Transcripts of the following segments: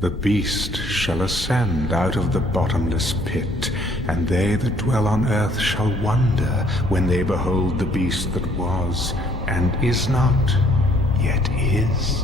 The beast shall ascend out of the bottomless pit, and they that dwell on earth shall wonder when they behold the beast that was, and is not, yet is.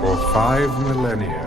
For 5 millennia,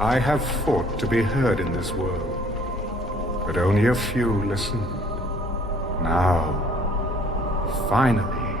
I have fought to be heard in this world, but only a few listened. Now, finally,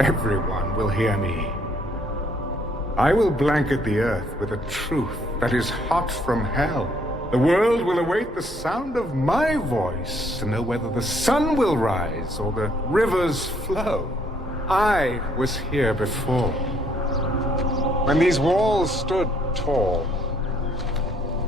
everyone will hear me. I will blanket the earth with a truth that is hot from hell. The world will await the sound of my voice to know whether the sun will rise or the rivers flow. I was here before, when these walls stood tall,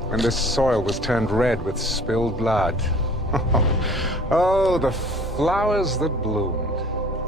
when this soil was turned red with spilled blood. Oh, the flowers that bloomed.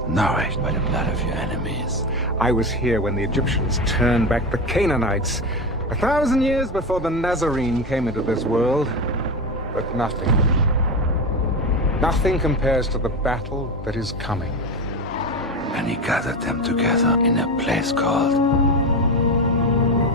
Nourished by the blood of your enemies. I was here when the Egyptians turned back the Canaanites, 1,000 years before the Nazarene came into this world. But nothing compares to the battle that is coming. And he gathered them together in a place called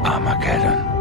Armagedòn.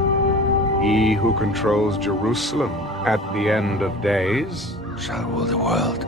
He who controls Jerusalem at the end of days shall rule the world.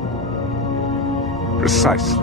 Precisely.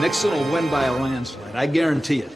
Nixon will win by a landslide, I guarantee it.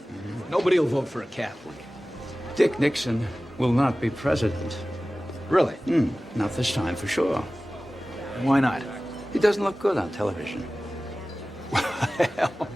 Nobody will vote for a Catholic. Dick Nixon will not be president. Really? Not this time, for sure. Why not? He doesn't look good on television. Well,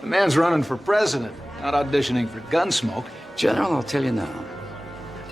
the man's running for president, not auditioning for Gunsmoke. General, I'll tell you now,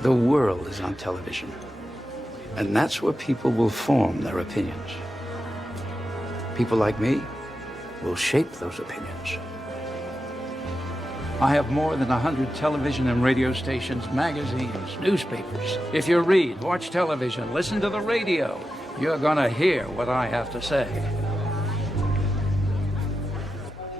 the world is on television. And that's where people will form their opinions. People like me will shape those opinions. I have more than 100 television and radio stations, magazines, newspapers. If you read, watch television, listen to the radio, you're gonna hear what I have to say.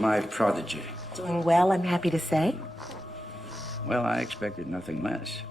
My prodigy. Doing well, I'm happy to say. Well, I expected nothing less.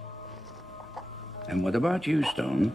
And what about you, Stone?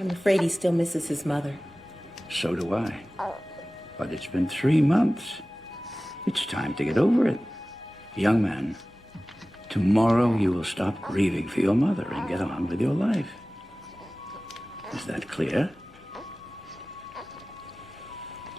I'm afraid he still misses his mother. So do I. But it's been 3 months. It's time to get over it. Young man, tomorrow you will stop grieving for your mother and get on with your life. Is that clear?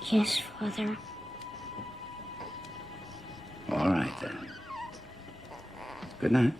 Yes, Father. All right, then. Good night.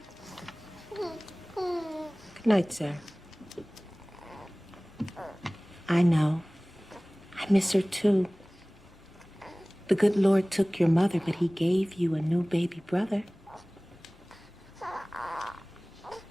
Good night, sir. I know. I miss her, too. The good Lord took your mother, but he gave you a new baby brother. Would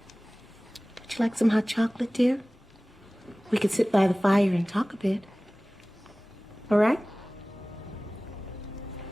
you like some hot chocolate, dear? We could sit by the fire and talk a bit. All right?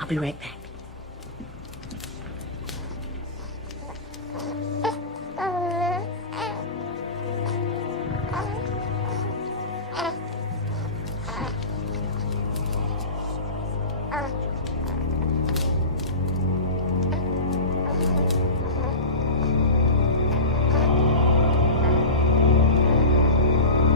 I'll be right back.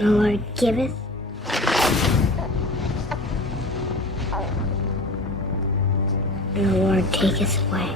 The Lord giveth, and the Lord taketh away.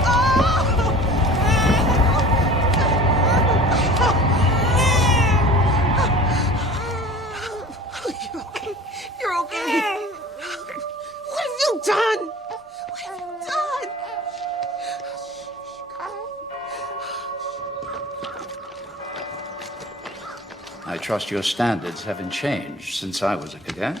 I trust your standards haven't changed since I was a cadet.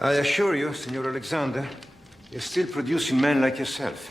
I assure you, Senor Alexander, you're still producing men like yourself.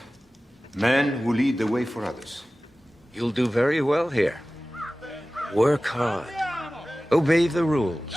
Men who lead the way for others. You'll do very well here. Work hard. Obey the rules.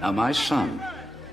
Now, my son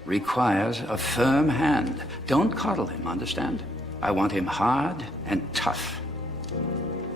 requires a firm hand. Don't coddle him, understand? I want him hard and tough.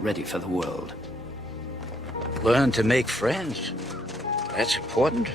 Ready for the world. Learn to make friends. That's important.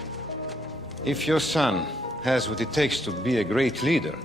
If your son has what it takes to be a great leader,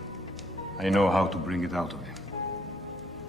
I know how to bring it out of him.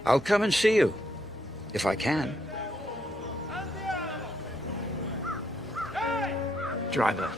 I'll come and see you, if I can. Driver.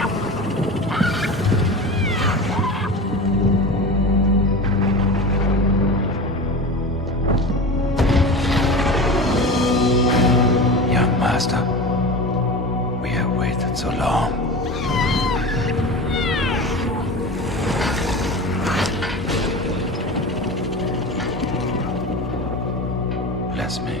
Bless me,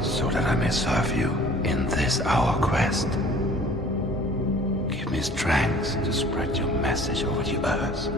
so that I may serve you in this our quest. Give me strength to spread your message over the earth.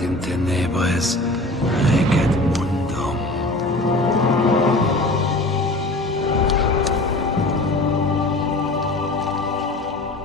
In tenebris regit mundum.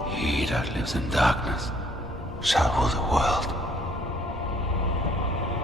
He that lives in darkness shall rule the world.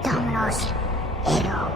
Dominos, Edo.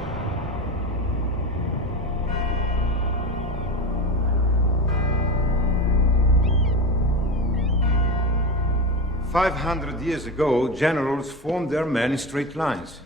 "500 years ago, generals formed their men in straight lines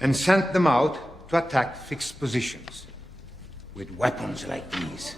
and sent them out to attack fixed positions with weapons like these.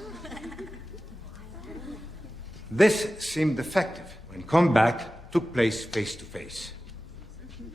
This seemed effective when combat took place face to face.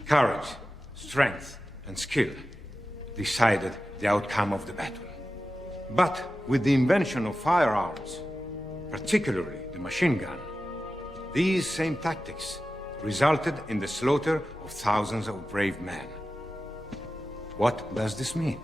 Courage, strength, and skill decided the outcome of the battle. But with the invention of firearms, particularly the machine gun, these same tactics resulted in the slaughter of thousands of brave men. What does this mean?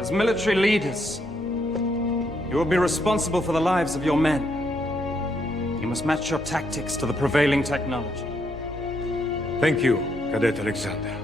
As military leaders, you will be responsible for the lives of your men. You must match your tactics to the prevailing technology. Thank you, Cadet Alexander.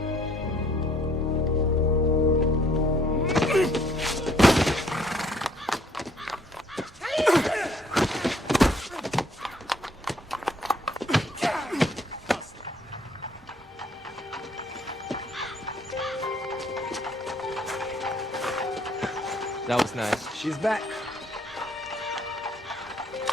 That was nice. She's back.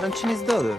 Non ci mi sdodo.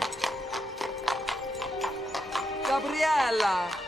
Gabriella!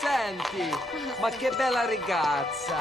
Senti, ma che bella ragazza!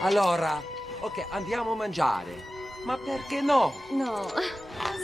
Allora, ok, andiamo a mangiare. Ma perché no? No.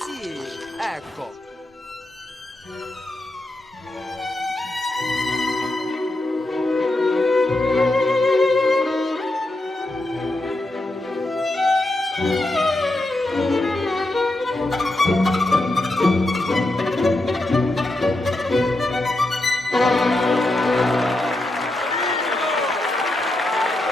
Sì, ecco.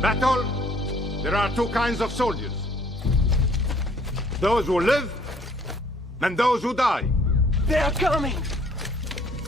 Battle, there are two kinds of soldiers. Those who live and those who die. They are coming!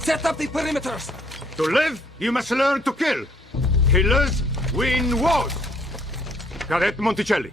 Set up the perimeters! To live, you must learn to kill. Killers win wars. Cadet Monticelli,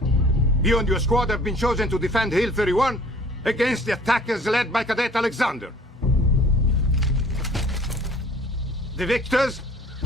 you and your squad have been chosen to defend Hill 31 against the attackers led by Cadet Alexander. The victors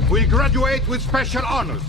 will graduate with special honors.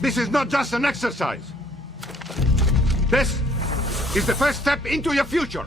This is not just an exercise. This is the first step into your future.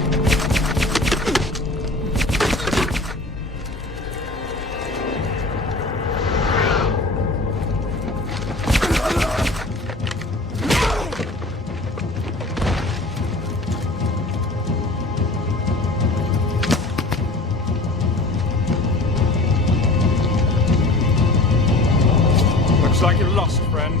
Looks like you're lost, friend.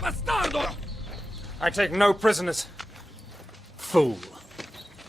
Bastardo! I take no prisoners. Fool.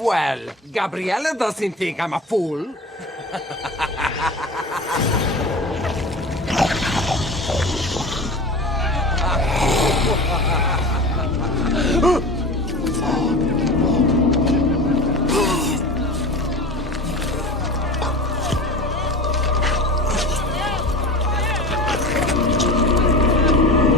Well, Gabriella doesn't think I'm a fool.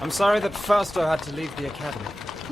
I'm sorry that Fausto had to leave the academy.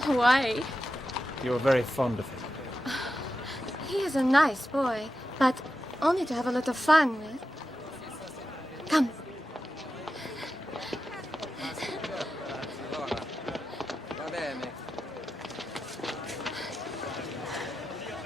Why? You were very fond of him. He is a nice boy, but only to have a lot of fun with. Come.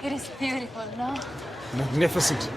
It is beautiful, no? Magnificent.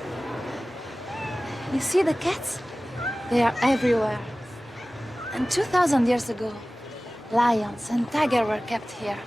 You see the cats? They are everywhere. And 2,000 years ago, lions and tigers were kept here.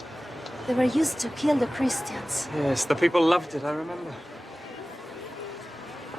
They were used to kill the Christians. Yes, the people loved it, I remember.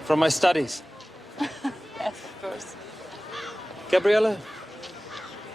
From my studies. Yes, of course. Gabriella,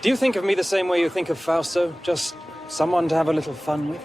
do you think of me the same way you think of Fausto? Just someone to have a little fun with?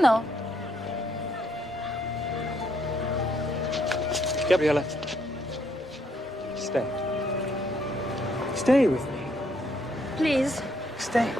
No. Gabriella, stay. Stay with me. Please. Stay.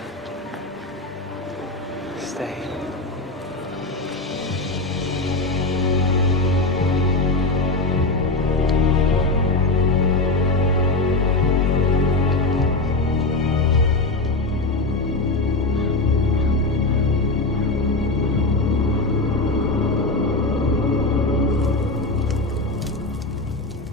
Stay.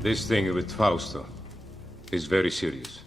This thing with Fausto is very serious.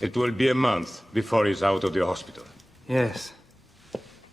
It will be a month before he's out of the hospital. Yes.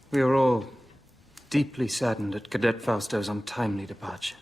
We are all deeply saddened at Cadet Fausto's untimely departure.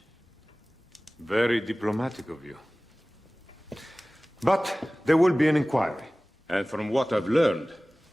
Very diplomatic of you. But there will be an inquiry. And from what I've learned,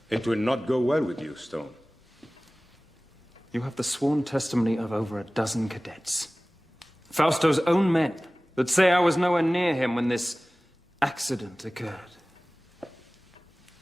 it will not go well with you, Stone. You have the sworn testimony of over a dozen cadets. Fausto's own men that say I was nowhere near him when this accident occurred.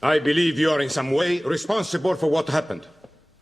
I believe you are in some way responsible for what happened.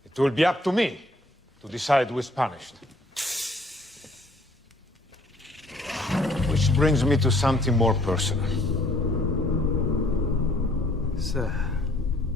It will be up to me to decide who is punished. Which brings me to something more personal. Sir.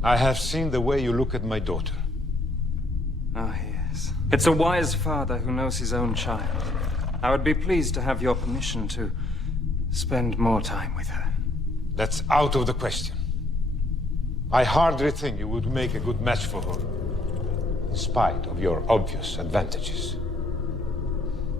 I have seen the way you look at my daughter. Ah, yes. It's a wise father who knows his own child. I would be pleased to have your permission to spend more time with her. That's out of the question. I hardly think you would make a good match for her, in spite of your obvious advantages.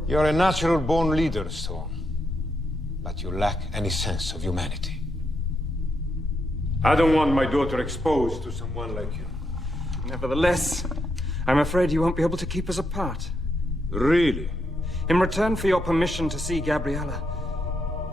You're a natural-born leader, Stone, but you lack any sense of humanity. I don't want my daughter exposed to someone like you. Nevertheless, I'm afraid you won't be able to keep us apart. Really? In return for your permission to see Gabriella,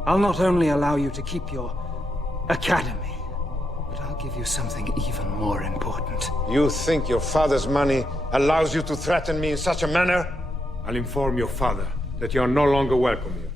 I'll not only allow you to keep your academy, but I'll give you something even more important. You think your father's money allows you to threaten me in such a manner? I'll inform your father that you are no longer welcome here.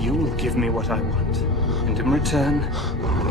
You will give me what I want, and in return,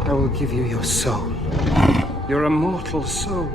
I will give you your soul. Your immortal soul.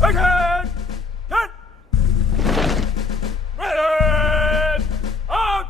Again! Get! Ready! Out!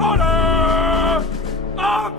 Order! Out!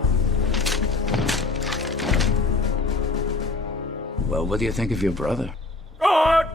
Well, what do you think of your brother? Guard!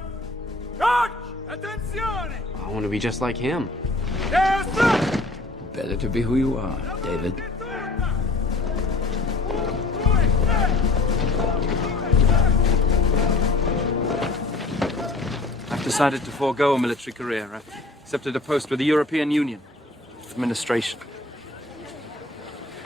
Charge! Attenzione! I want to be just like him. Yes, sir! Better to be who you are, David. I've decided to forego a military career. I've accepted a post with the European Union. Administration.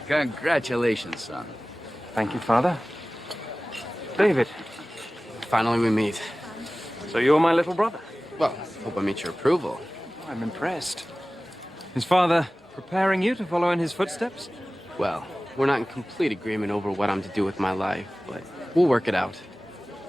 Congratulations, son. Thank you, Father. David. Finally we meet. So you're my little brother? Well, hope I meet your approval. I'm impressed. Is Father preparing you to follow in his footsteps? Well, we're not in complete agreement over what I'm to do with my life, but we'll work it out.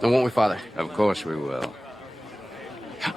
And won't we, Father? Of course we will.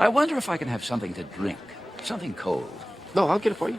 I wonder if I can have something to drink. Something cold. No, I'll get it for you.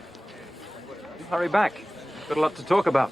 You hurry back. Got a lot to talk about.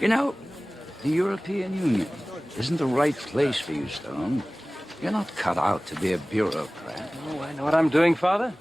You know, the European Union isn't the right place for you, Stone. You're not cut out to be a bureaucrat. Oh, I know what I'm doing, Father.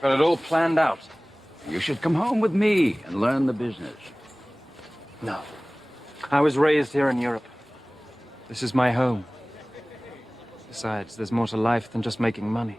Got it all planned out. You should come home with me and learn the business. No. I was raised here in Europe. This is my home. Besides, there's more to life than just making money.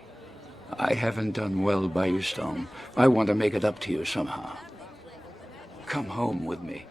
I haven't done well by you, Stone. I want to make it up to you somehow. Come home with me.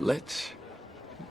Let's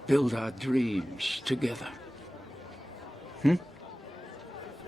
build our dreams together.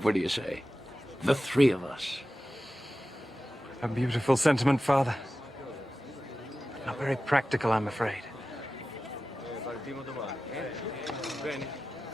What do you say? The three of us. A beautiful sentiment, Father. Not very practical, I'm afraid.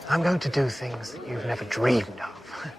I'm going to do things you've never dreamed of.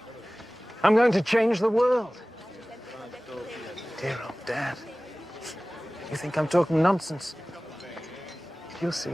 I'm going to change the world. Dear old Dad. You think I'm talking nonsense? You'll see.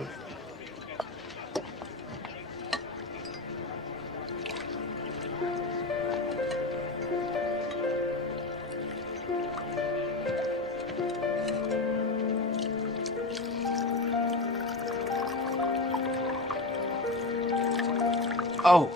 Oh,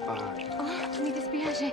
Mi dispiace.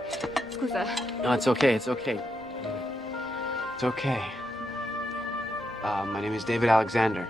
Scusa. no, it's okay, it's okay. It's okay. My name is David Alexander.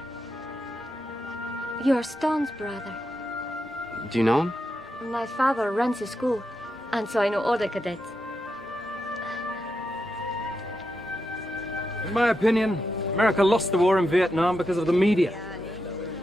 You're Stone's brother. Do you know him? My father runs a school, and so I know all the cadets. In my opinion, America lost the war in Vietnam because of the media.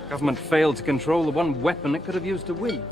Government failed to control the one weapon it could have used to win.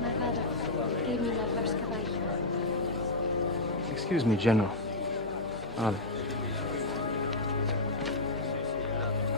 My father gave me my first caballo. Excuse me, General. Father.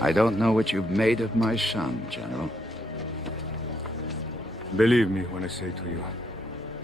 I don't know what you've made of my son, General. Believe me when I say to you,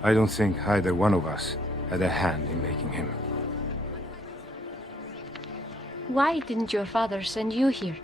I don't think either one of us had a hand in making him. Why didn't your father send you here?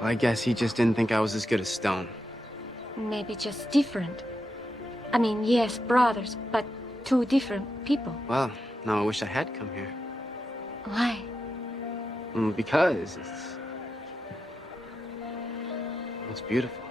Well, I guess he just didn't think I was as good as Stone. Maybe just different. I mean, yes, brothers, but two different people. Well, now I wish I had come here. Why? Because it's beautiful.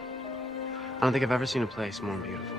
I don't think I've ever seen a place more beautiful.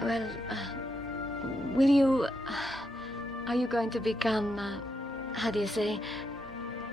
Well, will you... are you going to become, how do you say,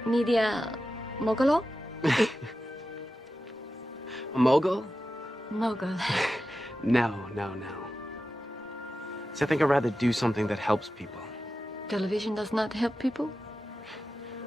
media mogul? A mogul? Mogul. No. See, I think I'd rather do something that helps people. Television does not help people?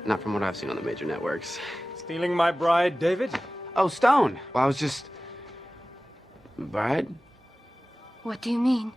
Not from what I've seen on the major networks. Stealing my bride, David? Oh, Stone! Well, I was just... Bride? What do you mean?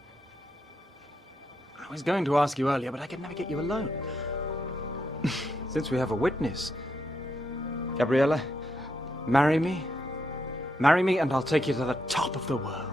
I was going to ask you earlier, but I could never get you alone. Since we have a witness. Gabriella, marry me. Marry me and I'll take you to the top of the world.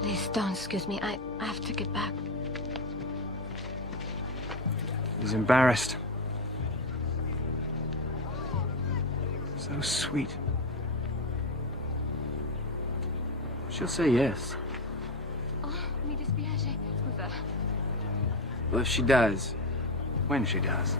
Please don't excuse me. I have to get back. He's embarrassed. So sweet. She'll say yes. Oh, mi dispiace. Scusa. Well, if she does... When she does.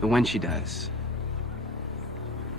But when she does...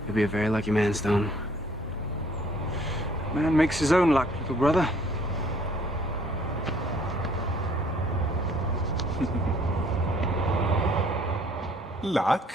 You'll be a very lucky man, Stone. Man makes his own luck, little brother. Luck?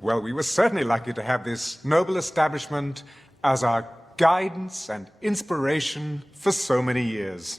Well, we were certainly lucky to have this noble establishment as our guidance and inspiration for so many years.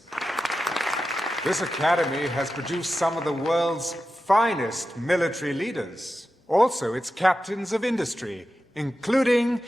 This academy has produced some of the world's finest military leaders, also its captains of industry, including,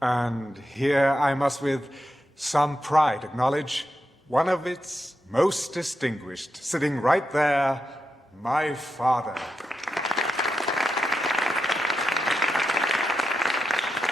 and here I must with some pride acknowledge, one of its most distinguished, sitting right there, my father.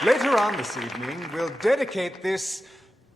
Later on this evening, we'll dedicate this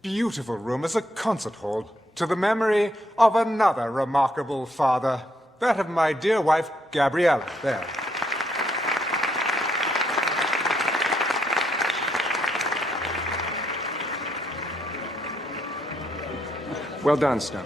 beautiful room as a concert hall to the memory of another remarkable father, that of my dear wife, Gabriella, there. Well done, Stone.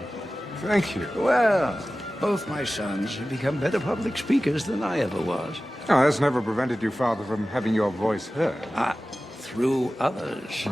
Thank you. Well, both my sons have become better public speakers than I ever was. Oh, that's never prevented you, Father, from having your voice heard. Through others.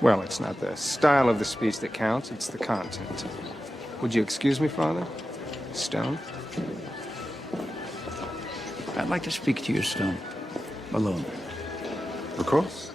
Well, it's not the style of the speech that counts, it's the content. Would you excuse me, Father? Stone? I'd like to speak to you, Stone. Alone. Of course.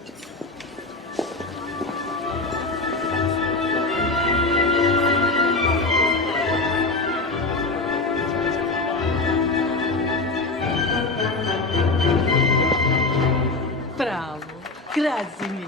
Bravo. Grazie mille.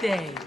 David.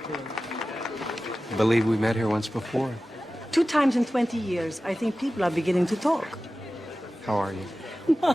I believe we met here once before. 2 times in 20 years, I think people are beginning to talk. How are you?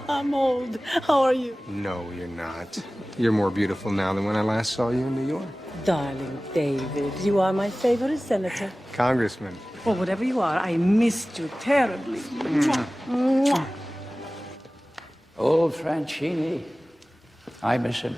I'm old. How are you? No, you're not. You're more beautiful now than when I last saw you in New York. Darling David, you are my favorite senator. Congressman. Well, whatever you are, I missed you terribly. Mwah. Mwah. Old Franchini. I miss him.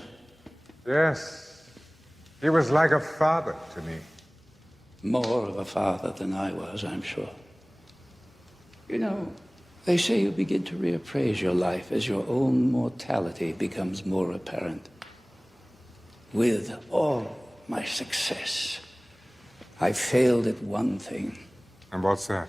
Yes. He was like a father to me. More of a father than I was, I'm sure. You know, they say you begin to reappraise your life as your own mortality becomes more apparent. With all my success, I failed at one thing. And what's that?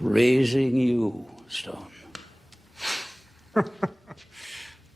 Raising you, Stone.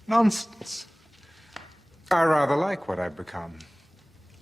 Nonsense. I rather like what I've become.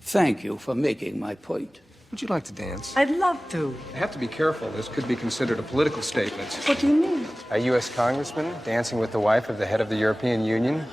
Thank you for making my point. Would you like to dance? I'd love to. I have to be careful. This could be considered a political statement. What do you mean? A U.S. congressman dancing with the wife of the head of the European Union?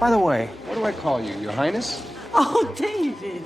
By the way, what do I call you? Your Highness? Oh, David,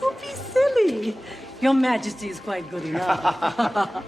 don't be silly. Your Majesty is quite good enough.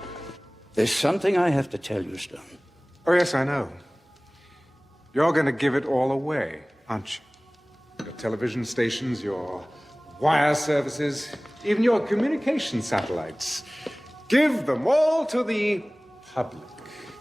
There's something I have to tell you, Stone. Oh, yes, I know. You're going to give it all away, aren't you? Your television stations, your wire services, even your communication satellites. Give them all to the public.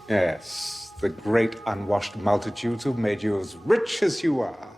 Yes, the great unwashed multitudes who've made you as rich as you are.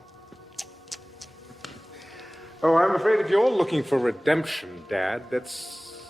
Oh, I'm afraid if you're looking for redemption, Dad, that's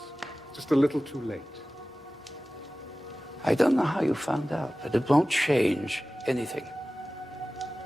just a little too late. I don't know how you found out, but it won't change anything.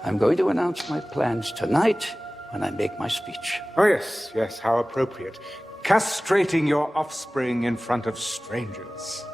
I'm going to announce my plans tonight when I make my speech. Oh, yes, yes, how appropriate. Castrating your offspring in front of strangers.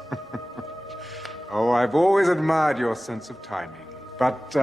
Oh, I've always admired your sense of timing, but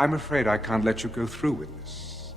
I'm afraid I can't let you go through with this.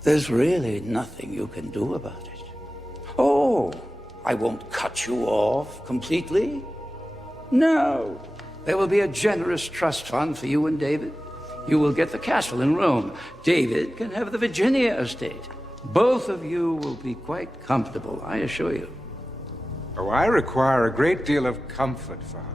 There's really nothing you can do about it. Oh, I won't cut you off completely. No, there will be a generous trust fund for you and David. You will get the castle in Rome. David can have the Virginia estate. Both of you will be quite comfortable, I assure you. Oh, I require a great deal of comfort, Father.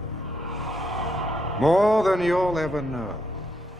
More than you'll ever know.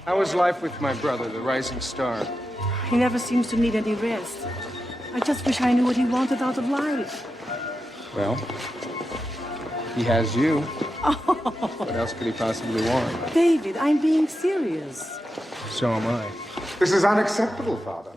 How is life with my brother, the rising star? He never seems to need any rest. I just wish I knew what he wanted out of life. Well, he has you. What else could he possibly want? David, I'm being serious. So am I. This is unacceptable, Father.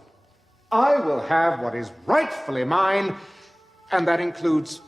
I will have what is rightfully mine, and that includes,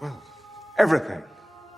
well, everything.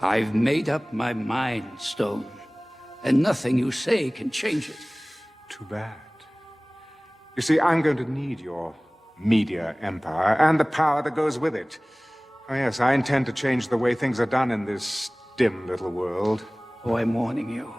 I've made up my mind, Stone, and nothing you say can change it. Too bad. You see, I'm going to need your media empire and the power that goes with it. Oh, yes, I intend to change the way things are done in this dim little world. Oh, I'm warning you.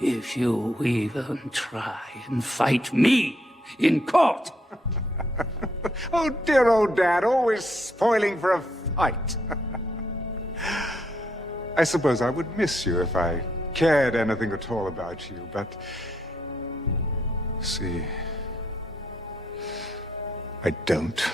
If you even try and fight me in court. Oh, dear old Dad, always spoiling for a fight. I suppose I would miss you if I cared anything at all about you, but... see... I don't.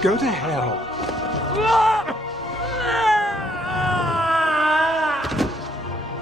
Go to hell.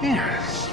Yes.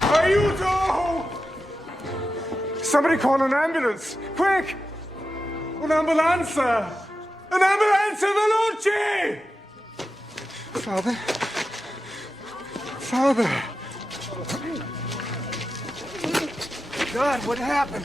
Aiuto! Somebody call an ambulance! Quick! Un'ambulanza! Un'ambulanza veloce! Father? Father! God, what happened?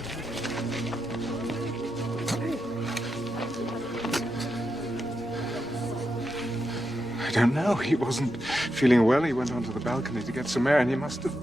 I don't know. He wasn't feeling well. He went onto the balcony to get some air, and he must have...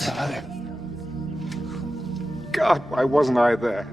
Father. God, why wasn't I there?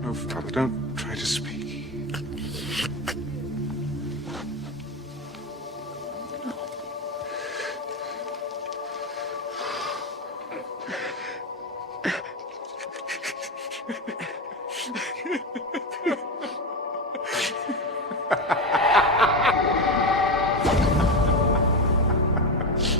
No, Father, don't try to speak.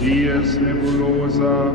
Dies nebulosa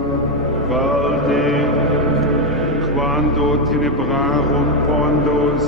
valde, quando tenebrarum pondos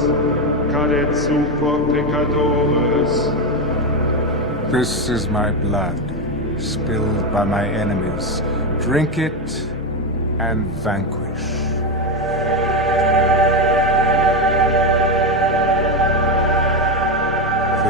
cadet super pecadores. This is my blood, spilled by my enemies. Drink it and vanquish.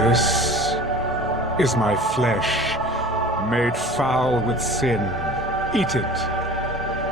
This is my flesh, made foul with sin. Eat it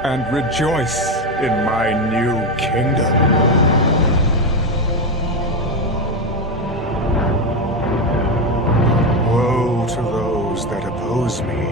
and rejoice in my new kingdom. Woe to those that oppose me,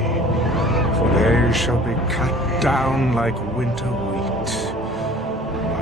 for they shall be cut down like winter wheat.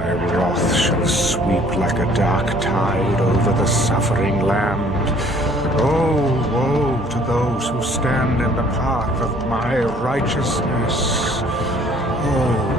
My wrath shall sweep like a dark tide over the suffering land. Oh, woe to those who stand in the path of my righteousness. Oh,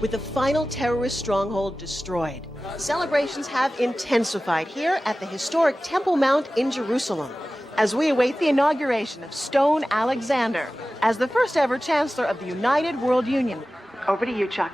With the final terrorist stronghold destroyed, celebrations have intensified here at the historic Temple Mount in Jerusalem as we await the inauguration of Stone Alexander as the first ever Chancellor of the United World Union. Over to you, Chuck.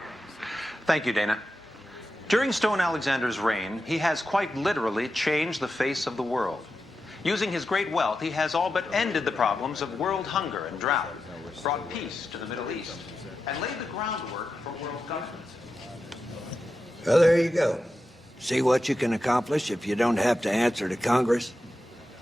Thank you, Dana. During Stone Alexander's reign, he has quite literally changed the face of the world. Using his great wealth, he has all but ended the problems of world hunger and drought, brought peace to the Middle East, and laid the groundwork for world government. Well, there you go. See what you can accomplish if you don't have to answer to Congress?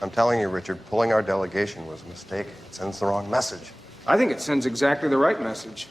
I'm telling you, Richard, pulling our delegation was a mistake. It sends the wrong message. I think it sends exactly the right message.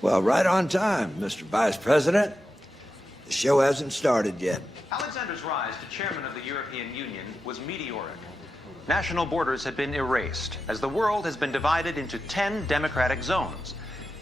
Well, right on time, Mr. Vice President. The show hasn't started yet. Alexander's rise to chairman of the European Union was meteoric. National borders had been erased, as the world has been divided into 10 democratic zones.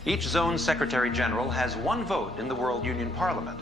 Each zone's Secretary General has one vote in the World Union Parliament.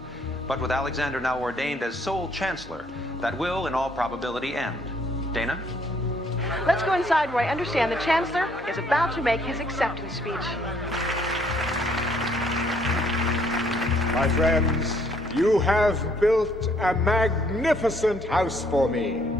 But with Alexander now ordained as sole Chancellor, that will, in all probability, end. Dana? Let's go inside where I understand the Chancellor is about to make his acceptance speech. My friends, you have built a magnificent house for me.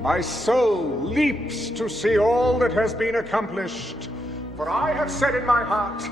My soul leaps to see all that has been accomplished, for I have said in my heart,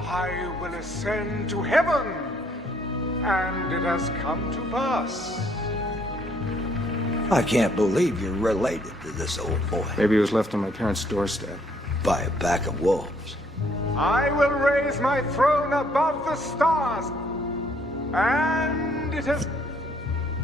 I will ascend to heaven, and it has come to pass. I can't believe you're related to this old boy. Maybe he was left on my parents' doorstep. By a pack of wolves. I will raise my throne above the stars, and it has...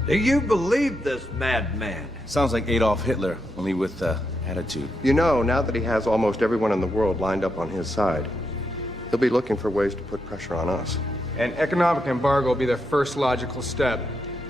Do you believe this madman? Sounds like Adolf Hitler, only with attitude. You know, now that he has almost everyone in the world lined up on his side, he'll be looking for ways to put pressure on us. An economic embargo will be the first logical step.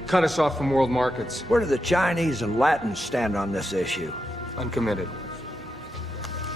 Cut us off from world markets. Where do the Chinese and Latins stand on this issue? Uncommitted.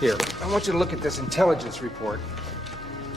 Here, I want you to look at this intelligence report.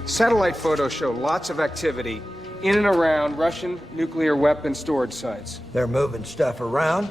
Satellite photos show lots of activity in and around Russian nuclear weapon storage sites. They're moving stuff around?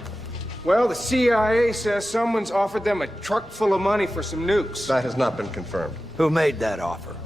Well, the CIA says someone's offered them a truck full of money for some nukes. That has not been confirmed. Who made that offer?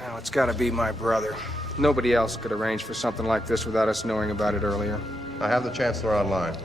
Well, it's gotta be my brother. Nobody else could arrange for something like this without us knowing about it earlier. I have the Chancellor online.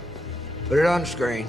Put it on the screen.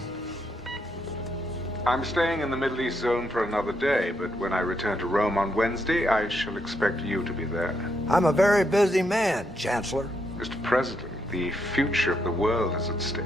I'm staying in the Middle East zone for another day, but when I return to Rome on Wednesday, I shall expect you to be there. I'm a very busy man, Chancellor. Mr. President, the future of the world is at stake.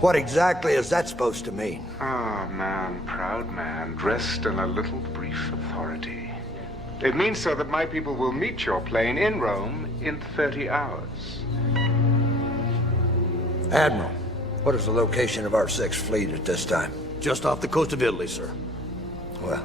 What exactly is that supposed to mean? Ah, man, proud man, dressed in a little brief authority. It means, sir, that my people will meet your plane in Rome in 30 hours. Admiral, what is the location of our Sixth Fleet at this time? Just off the coast of Italy, sir. Well,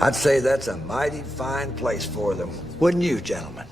I'd say that's a mighty fine place for them. Wouldn't you, gentlemen?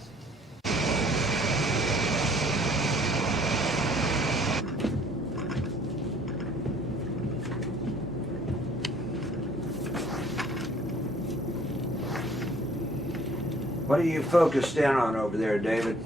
What are you focused in on over there, David?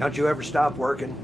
Don't you ever stop working?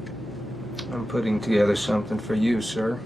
I'm putting together something for you, sir.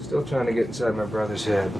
Still trying to get inside my brother's head.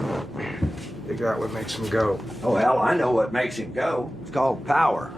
Figure out what makes him go. Oh, hell, I know what makes him go. It's called power.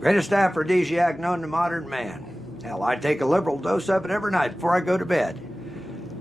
Greatest aphrodisiac known to modern man. Hell, I take a liberal dose of it every night before I go to bed.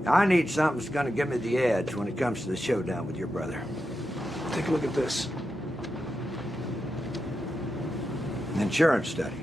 I need something that's gonna give me the edge when it comes to the showdown with your brother. Take a look at this. An insurance study.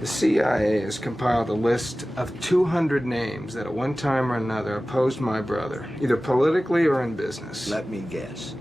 The CIA has compiled a list of 200 names that at one time or another opposed my brother, either politically or in business. Let me guess.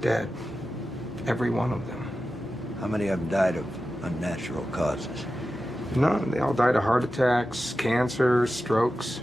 Dead. Every one of them. How many of them died of unnatural causes? None. They all died of heart attacks, cancer, strokes.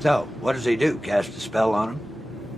So, what does he do? Cast a spell on him?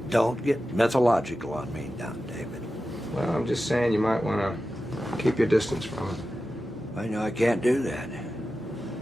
Don't get mythological on me now, David. Well, I'm just saying you might want to keep your distance from him. I know I can't do that.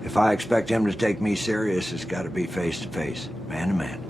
If I expect him to take me serious, it's got to be face to face, man to man.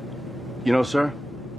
You know, sir,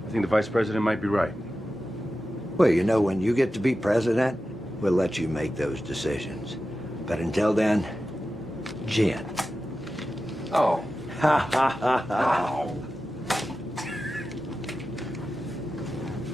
I think the vice president might be right. Well, you know, when you get to be president, we'll let you make those decisions. But until then, gin. Oh. Ha ha ha ha.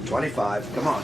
25, come on.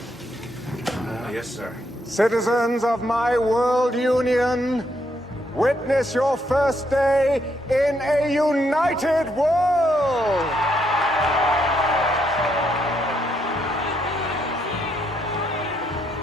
Yes, sir. Citizens of my world union, witness your first day in a united world.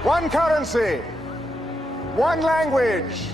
One currency, one language,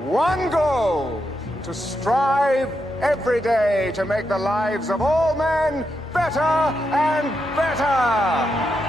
one goal, to strive every day to make the lives of all men better and better.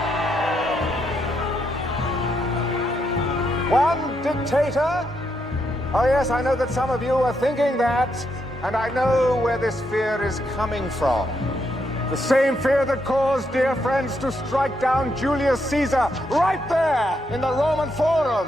One dictator? Oh yes, I know that some of you are thinking that, and I know where this fear is coming from. The same fear that caused dear friends to strike down Julius Caesar right there in the Roman Forum.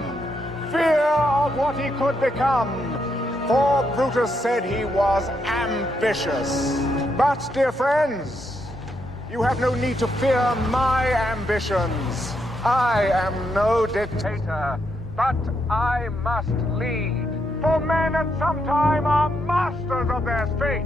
Fear of what he could become. For Brutus said he was ambitious. But, dear friends, you have no need to fear my ambitions. I am no dictator. But I must lead, for men at some time are masters of their fate.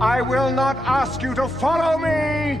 I will not ask you to follow me,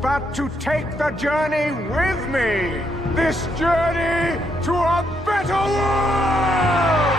but to take the journey with me. This journey to a better world!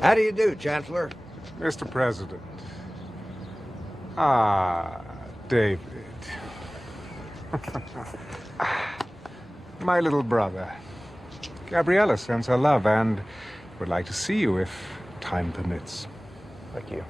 How do you do, Chancellor? Mr. President. Ah, David. My little brother. Gabriella sends her love and would like to see you if time permits. Thank you.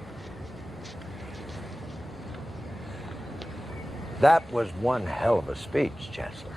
That was one hell of a speech, Chancellor.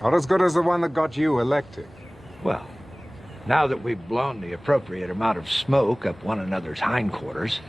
Not as good as the one that got you elected. Well, now that we've blown the appropriate amount of smoke up one another's hindquarters,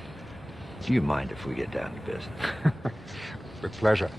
do you mind if we get down to business? With pleasure.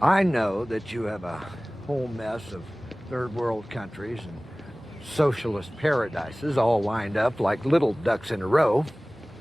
I know that you have a whole mess of third world countries and socialist paradises all lined up like little ducks in a row,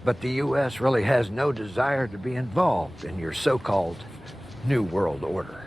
but the U.S. really has no desire to be involved in your so-called New World Order.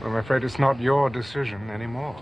Well, I'm afraid it's not your decision anymore.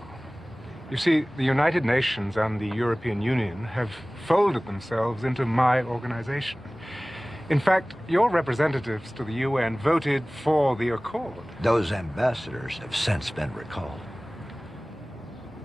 You see, the United Nations and the European Union have folded themselves into my organization. In fact, your representatives to the UN voted for the accord. Those ambassadors have since been recalled.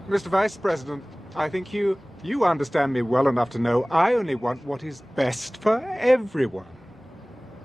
Mr. Vice President, I think you understand me well enough to know I only want what is best for everyone.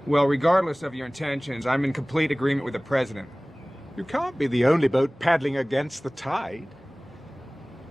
Well, regardless of your intentions, I'm in complete agreement with the President. You can't be the only boat paddling against the tide.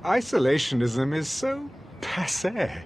Isolationism is so passé.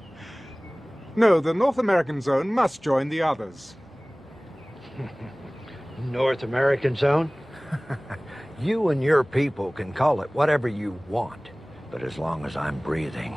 No, the North American zone must join the others. North American zone? You and your people can call it whatever you want, but as long as I'm breathing,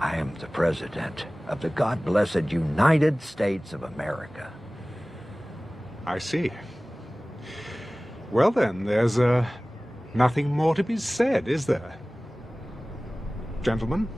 I am the President of the God-blessed United States of America. I see. Well then, there's nothing more to be said, is there? Gentlemen?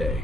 day.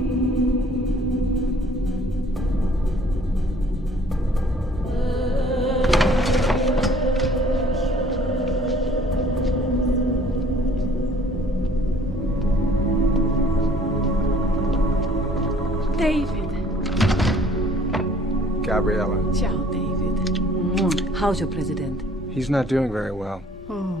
Gabriella. Ciao, David. How's your president? He's not doing very well. Oh.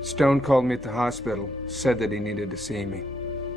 Stone called me at the hospital, said that he needed to see me,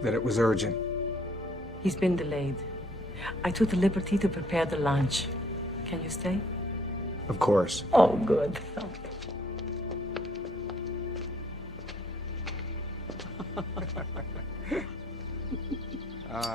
that it was urgent. He's been delayed. I took the liberty to prepare the lunch. Can you stay? Of course. Oh, good.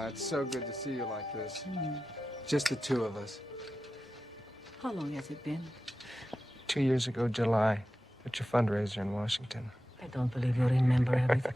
It's so good to see you like this. Just the two of us. How long has it been? 2 years ago, July, at your fundraiser in Washington. I don't believe you remember everything.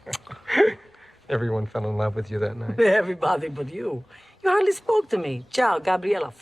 Everyone fell in love with you that night. Everybody but you. You hardly spoke to me. Ciao, Gabriella.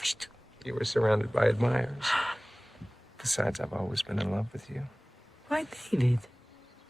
You were surrounded by admirers. Besides, I've always been in love with you. Why, David?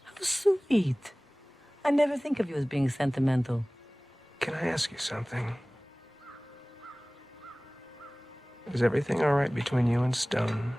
How sweet. I never think of you as being sentimental. Can I ask you something? Is everything all right between you and Stone?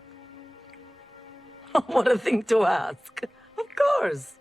What a thing to ask. Of course.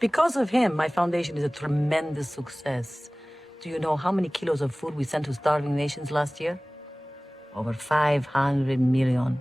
Because of him, my foundation is a tremendous success. Do you know how many kilos of food we sent to starving nations last year? Over 500 million.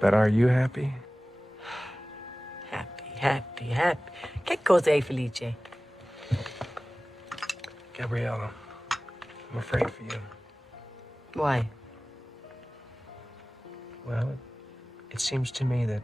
But are you happy? Happy. Che cosa è felice? Gabriella, I'm afraid for you. Why? Well, it seems to me that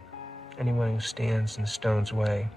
anyone who stands in Stone's way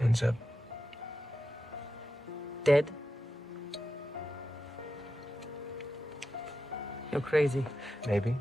ends up dead? You're crazy. Maybe.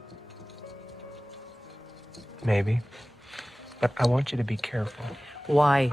But I want you to be careful. Why?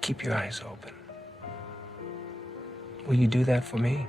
Keep your eyes open. Will you do that for me?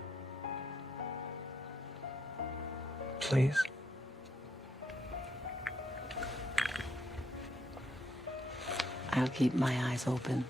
Please? I'll keep my eyes open.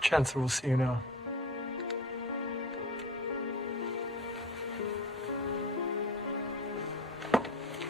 Chancellor will see you now.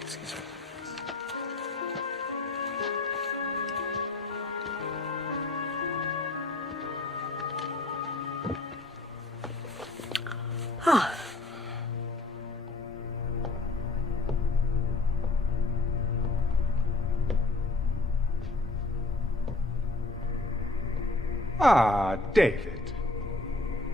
Excuse me. Ah, David.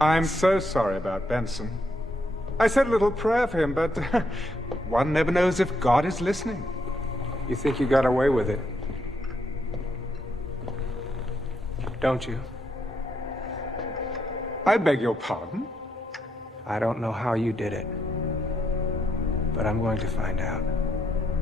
I'm so sorry about Benson. I said a little prayer for him, but one never knows if God is listening. You think you got away with it? Don't you? I beg your pardon? I don't know how you did it, but I'm going to find out.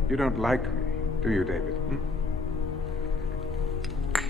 You don't like me, do you, David?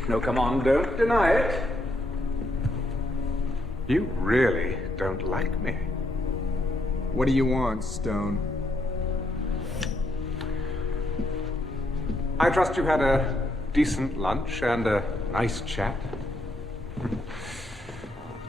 No, come on, don't deny it. You really don't like me. What do you want, Stone? I trust you had a decent lunch and a nice chat.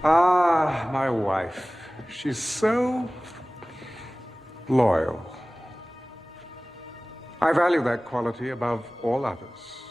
Ah, my wife. She's so loyal. I value that quality above all others.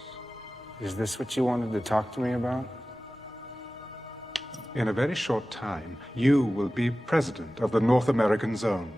Is this what you wanted to talk to me about? In a very short time, you will be president of the North American Zone.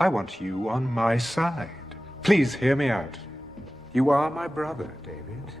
I want you on my side. Please hear me out. You are my brother, David.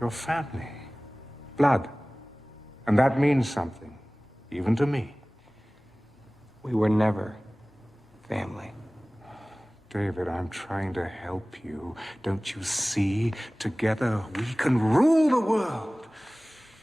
Your family. Blood. And that means something, even to me. We were never family. David, I'm trying to help you. Don't you see? Together we can rule the world.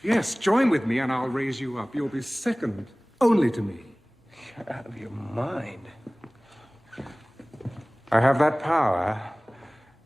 Yes, join with me and I'll raise you up. You'll be second only to me. You're out of your mind. I have that power.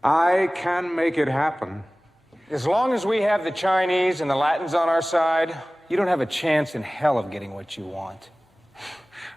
I can make it happen. As long as we have the Chinese and the Latins on our side, you don't have a chance in hell of getting what you want.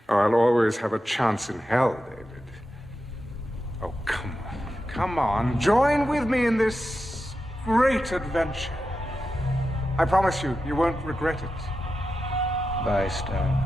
Oh, I'll always have a chance in hell, David. Oh, come on. Come on. Join with me in this great adventure. I promise you, you won't regret it. Bye, Stone.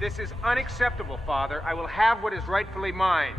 This is unacceptable, Father. I will have what is rightfully mine.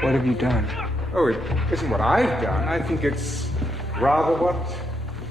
What have you done? Oh, it isn't what I've done. I think it's rather what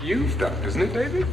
you've done, isn't it, David?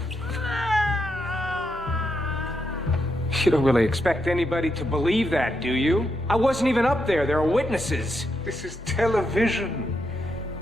You don't really expect anybody to believe that, do you? I wasn't even up there. There are witnesses. This is television.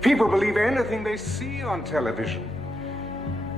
People believe anything they see on television.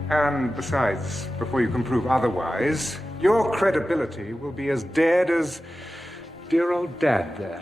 And besides, before you can prove otherwise, your credibility will be as dead as dear old Dad there.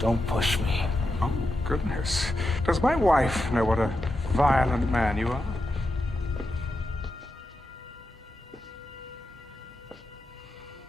Don't push me. Oh, goodness. Does my wife know what a violent man you are?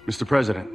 Mr. President.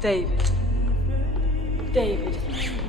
David,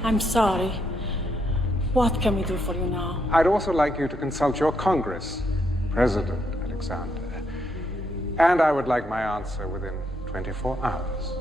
I'm sorry. What can we do for you now? I'd also like you to consult your Congress, President Alexander. And I would like my answer within 24 hours.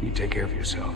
You take care of yourself.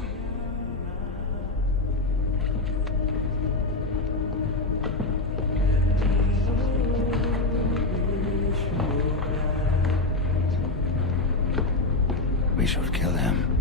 We should kill him.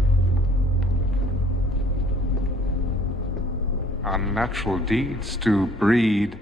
Unnatural deeds do breed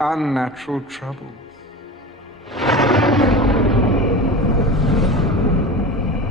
unnatural troubles.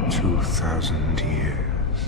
2,000 years.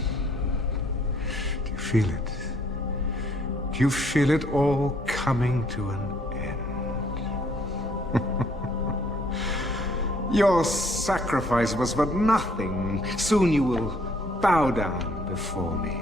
Do you feel it? Do you feel it all coming to an end? Your sacrifice was but nothing. Soon you will bow down before me.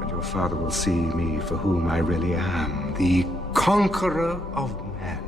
And your father will see me for whom I really am, the conqueror of men,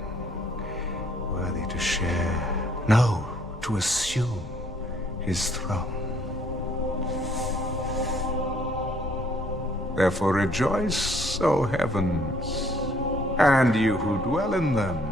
worthy to share, no, to assume his throne. Therefore rejoice, O heavens, and you who dwell in them.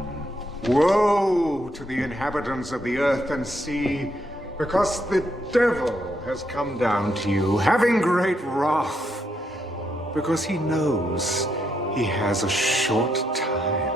Woe to the inhabitants of the earth and sea, because the devil has come down to you, having great wrath, because he knows he has a short time.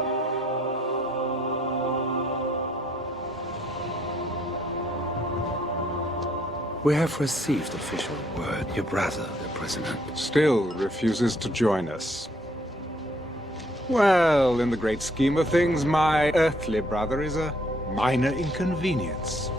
We have received official word. Your brother, the president, Still refuses to join us. Well, in the great scheme of things, my earthly brother is a minor inconvenience.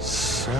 So,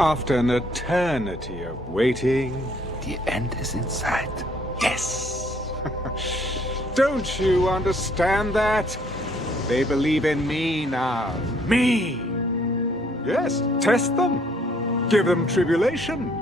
after an eternity of waiting... The end is in sight. Yes! Don't you understand that? They believe in me now. Me! Yes, test them. Give them tribulation.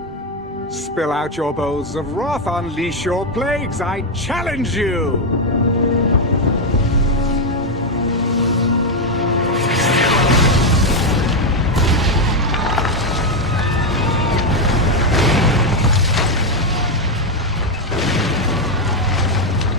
Spill out your bowls of wrath, unleash your plagues, I challenge you!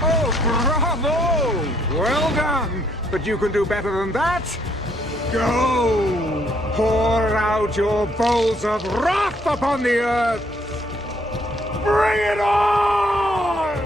Oh, bravo! Well done! But you can do better than that! Go! Pour out your bowls of wrath upon the earth! Bring it on!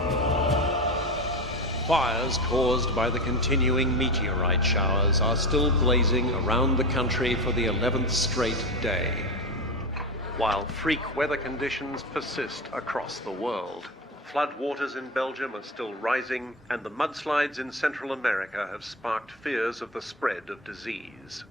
Fires caused by the continuing meteorite showers are still blazing around the country for the 11th straight day, while freak weather conditions persist across the world. Floodwaters in Belgium are still rising, and the mudslides in Central America have sparked fears of the spread of disease.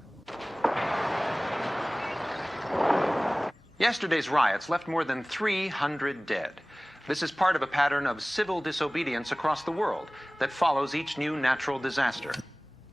Yesterday's riots left more than 300 dead. This is part of a pattern of civil disobedience across the world that follows each new natural disaster.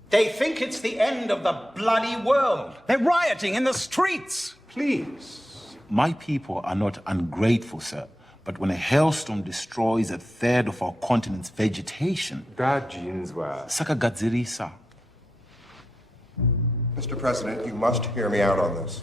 They think it's the end of the bloody world. They're rioting in the streets. Please. My people are not ungrateful, sir. But when a hailstorm destroys a third of our continent's vegetation, sakagadzirisa. Mr. President, you must hear me out on this.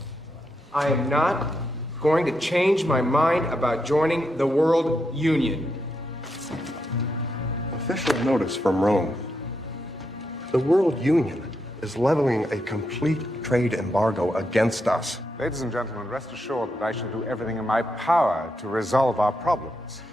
I am not going to change my mind about joining the World Union. Official notice from Rome. The World Union is leveling a complete trade embargo against us. Ladies and gentlemen, rest assured that I shall do everything in my power to resolve our problems.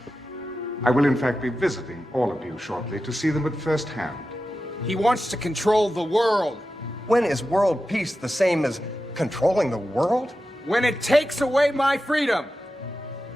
I will in fact be visiting all of you shortly to see them at first hand. He wants to control the world. When is world peace the same as controlling the world? When it takes away my freedom.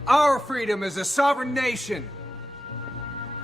Our freedom as a sovereign nation.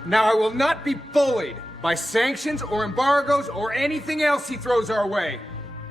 Now I will not be bullied by sanctions or embargoes or anything else he throws our way.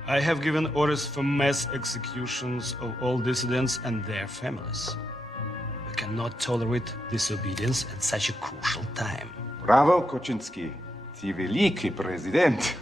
I have given orders for mass executions of all dissidents and their families. We cannot tolerate disobedience at such a crucial time. Bravo, Koczynski. Ty wielki prezydent.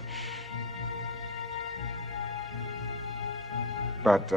But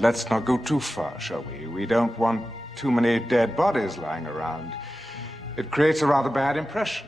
let's not go too far, shall we? We don't want too many dead bodies lying around. It creates a rather bad impression.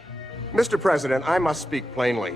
Mr. President, I must speak plainly.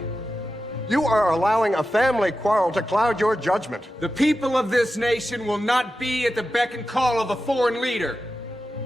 You are allowing a family quarrel to cloud your judgment. The people of this nation will not be at the beck and call of a foreign leader.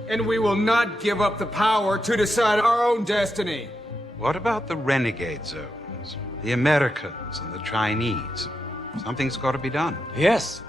And we will not give up the power to decide our own destiny. What about the renegade zones? The Americans and the Chinese? Something's got to be done. Yes.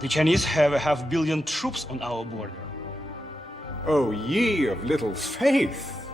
The Chinese have 500 million troops on our border. Oh, ye of little faith.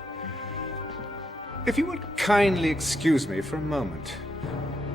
If you would kindly excuse me for a moment.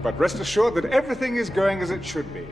But rest assured that everything is going as it should be.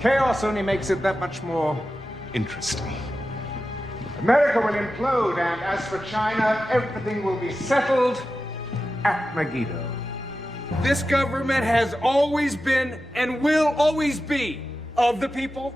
Chaos only makes it that much more interesting. America will implode, and as for China, everything will be settled at Megiddo. This government has always been and will always be of the people,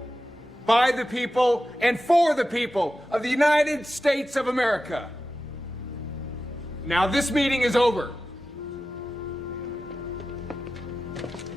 by the people, and for the people of the United States of America. Now this meeting is over.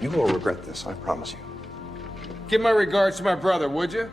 You will regret this, I promise you. Give my regards to my brother, would you?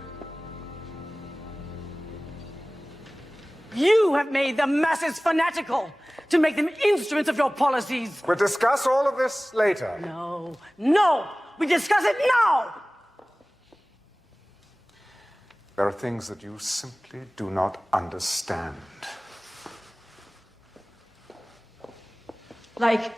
You have made the masses fanatical to make them instruments of your policies. We'll discuss all of this later. No, we discuss it now. There are things that you simply do not understand. Like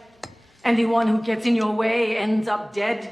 anyone who gets in your way ends up dead.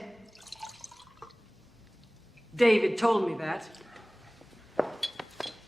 David told me that.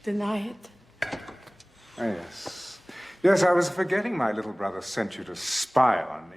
Deny it. Oh, yes. Yes, I was forgetting my little brother sent you to spy on me.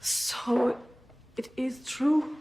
So, it is true?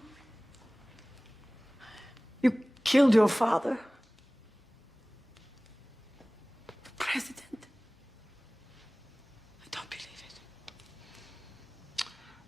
You killed your father? The president? I don't believe it.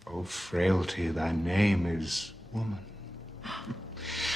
Oh, frailty, thy name is woman.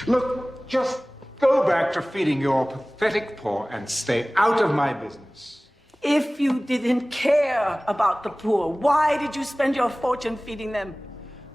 Look, just go back to feeding your pathetic poor and stay out of my business. If you didn't care about the poor, why did you spend your fortune feeding them?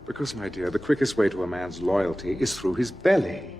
Because, my dear, the quickest way to a man's loyalty is through his belly.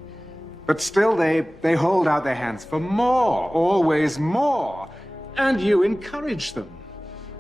But still, they hold out their hands for more, always more. And you encourage them.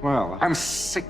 Well, I'm sick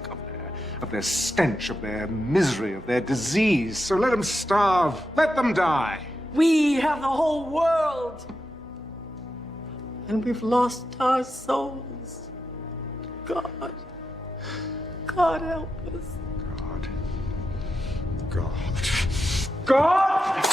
of their stench, of their misery, of their disease. So let them starve. Let them die. We have the whole world. And we've lost our souls. God. God help us. God!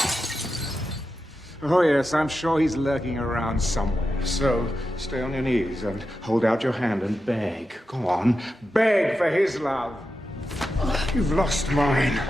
Oh, yes, I'm sure he's lurking around somewhere. So stay on your knees and hold out your hand and beg. Go on, beg for his love. You've lost mine.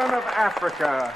children of Africa,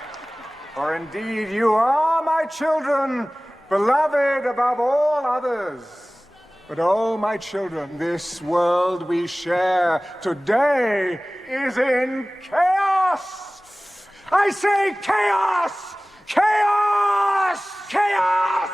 for indeed you are my children, beloved above all others. But oh, my children, this world we share today is in chaos. I say chaos! Chaos! Chaos!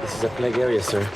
This is a plague area, sir.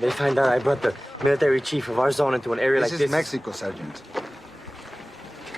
They find out I brought the military chief of our zone into an area like this. This is Mexico, Sergeant.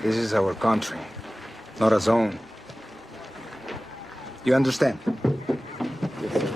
This is our country, not a zone. You understand? Yes, sir.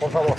Por favor.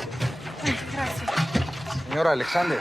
Señora Alexander,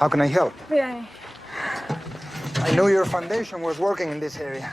how can I help? Bien. I knew your foundation was working in this area.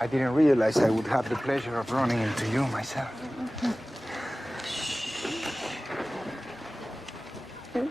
I didn't realize I would have the pleasure of running into you myself.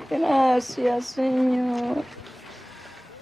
Gracias, señor.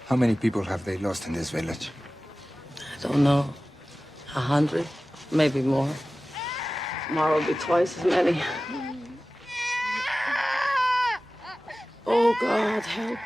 How many people have they lost in this village? I don't know. 100, maybe more. Tomorrow will be twice as many. Oh, God, help.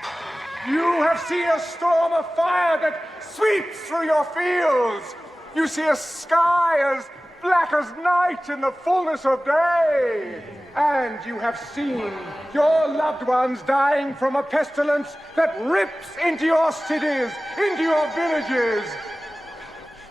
You have seen a storm of fire that sweeps through your fields. You see a sky as black as night in the fullness of day. And you have seen your loved ones dying from a pestilence that rips into your cities, into your villages.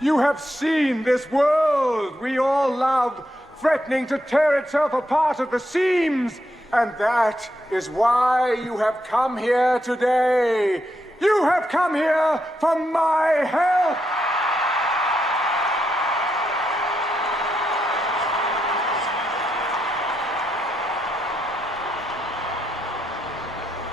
You have seen this world we all love threatening to tear itself apart at the seams. And that is why you have come here today. You have come here for my help.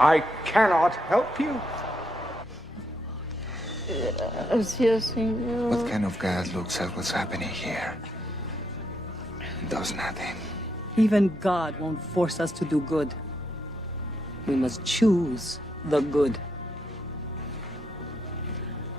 I cannot help you. Gracias, señor. What kind of God looks at what's happening here and does nothing? Even God won't force us to do good. We must choose the good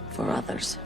for others.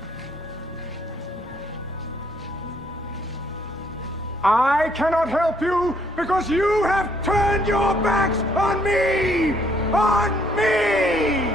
I cannot help you because you have turned your backs on me! On me!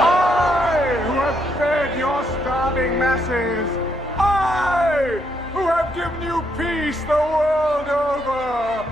I, who have fed your starving masses. I, who have given you peace the world over.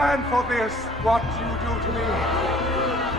And for this, what you do to me?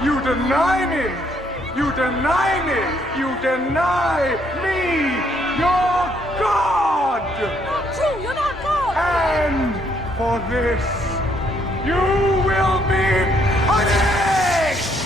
You deny me! You deny me! You deny me! Your God! Not true, you're not God! And for this, you will be punished!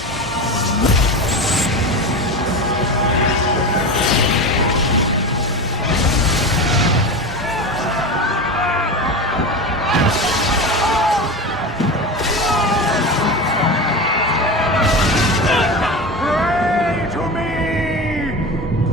Pray to me!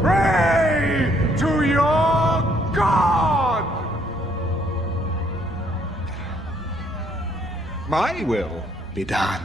Pray to your God! My will be done.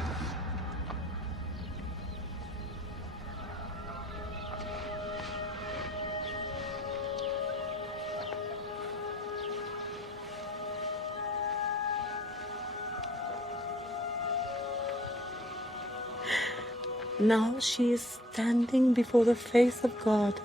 Now she is standing before the face of God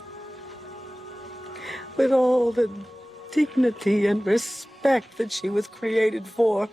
with all the dignity and respect that she was created for.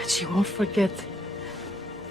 And she won't forget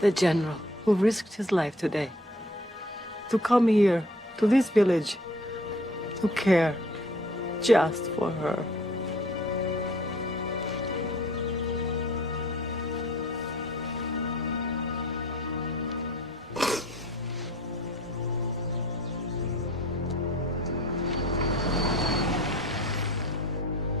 the general who risked his life today to come here, to this village, to care just for her.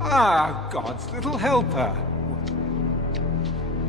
Ah, God's little helper.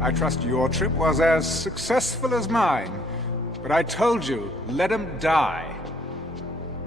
I trust your trip was as successful as mine. But I told you, let him die.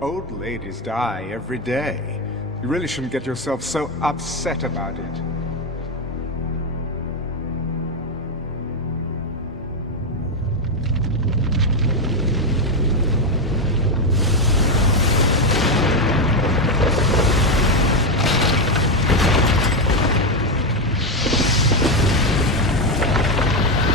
Old ladies die every day. You really shouldn't get yourself so upset about it.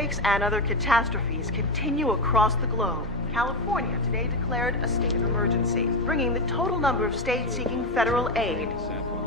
earthquakes and other catastrophes continue across the globe, California today declared a state of emergency, bringing the total number of states seeking federal aid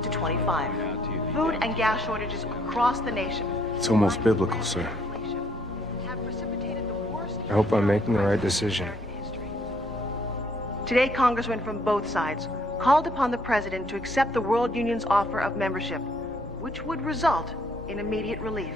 to 25. Food and gas shortages across the nation. It's almost biblical, sir. I hope I'm making the right decision. Today, congressmen from both sides called upon the president to accept the World Union's offer of membership, which would result in immediate relief.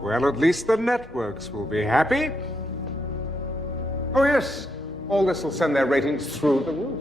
Well, at least the networks will be happy. Oh, yes. All this will send their ratings through the roof.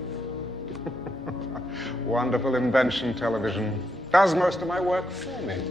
Wonderful invention, television. Does most of my work for me.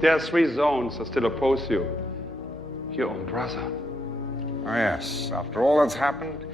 There are 3 zones that still oppose you. Your own brother. Oh, yes. After all that's happened,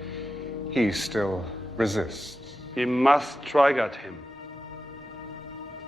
he still resists. We must strike at him.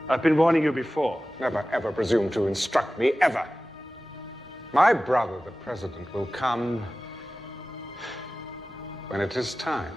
I've been warning you before. Never, ever presume to instruct me, ever. My brother, the president, will come when it is time.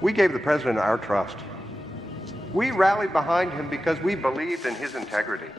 We gave the president our trust. We rallied behind him because we believed in his integrity.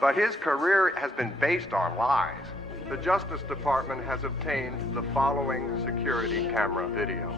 But his career has been based on lies. The Justice Department has obtained the following security camera video.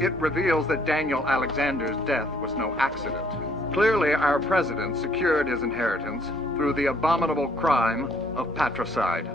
It reveals that Daniel Alexander's death was no accident. Clearly, our president secured his inheritance through the abominable crime of patricide.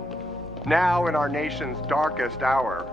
Now, in our nation's darkest hour,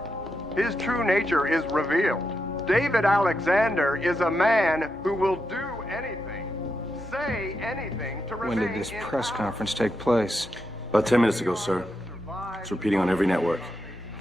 his true nature is revealed. David Alexander is a man who will do anything, say anything to remain. When did this press conference take place? About 10 minutes ago, sir. It's repeating on every network.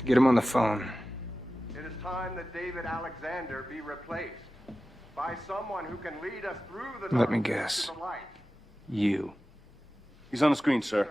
Get him on the phone. It is time that David Alexander be replaced by someone who can lead us through the Let me darkness guess. to the light. You. He's on the screen, sir.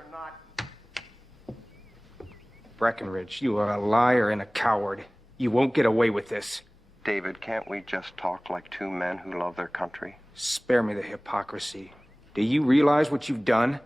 Breckenridge, you are a liar and a coward. You won't get away with this. David, can't we just talk like 2 men who love their country? Spare me the hypocrisy. Do you realize what you've done?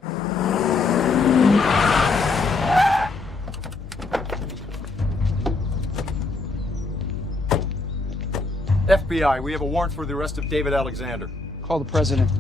FBI, we have a warrant for the arrest of David Alexander. Call the president.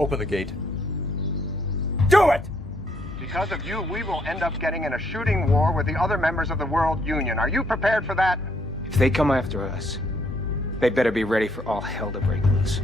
Open the gate. Do it! Because of you, we will end up getting in a shooting war with the other members of the World Union. Are you prepared for that? If they come after us, they better be ready for all hell to break loose.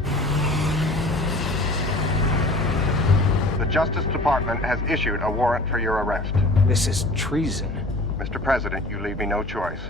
The Justice Department has issued a warrant for your arrest. This is treason. Mr. President, you leave me no choice.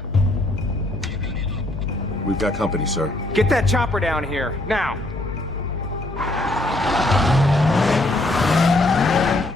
We've got company, sir. Get that chopper down here, now!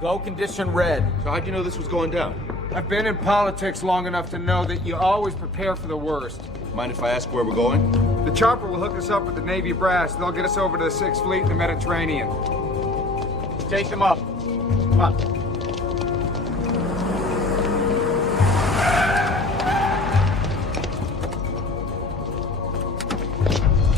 Go condition red. So how'd you know this was going down? I've been in politics long enough to know that you always prepare for the worst. Mind if I ask where we're going? The chopper will hook us up with the Navy brass. They'll get us over to the 6th Fleet in the Mediterranean. Take them up. Come on.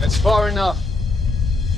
That's far enough.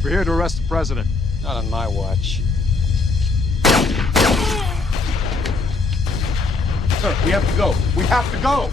We're here to arrest the president. Not on my watch. Sir, we have to go. We have to go!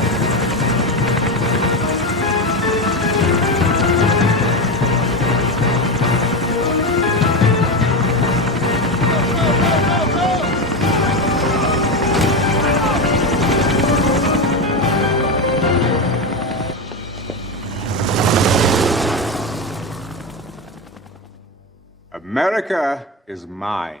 America is mine.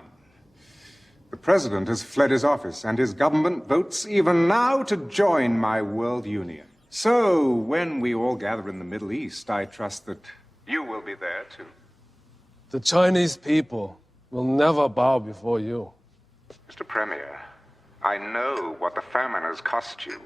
The president has fled his office, and his government votes even now to join my world union. So, when we all gather in the Middle East, I trust that you will be there too. The Chinese people will never bow before you. Mr. Premier, I know what the famine has cost you.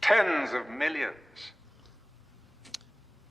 Tens of millions.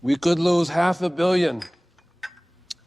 We could lose $500 million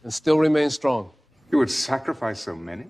and still remain strong. You would sacrifice so many?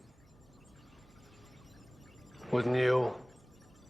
Wouldn't you?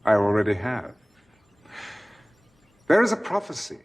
I already have. There is a prophecy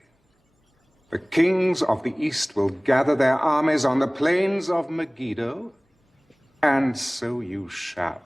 The kings of the East will gather their armies on the plains of Megiddo, and so you shall.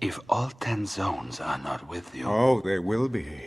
If all 10 zones are not with you... Oh, they will be.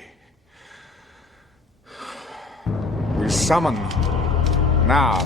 We summon now.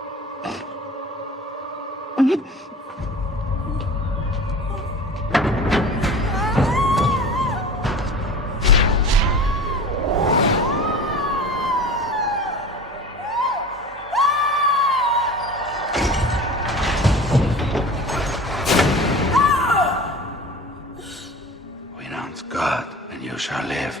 Renounce God, and you shall live.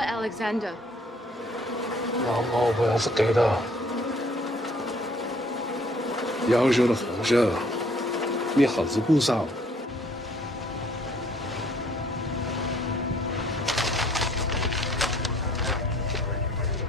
Alexander. 老猫不要是给的，要求的红色，你好自不少。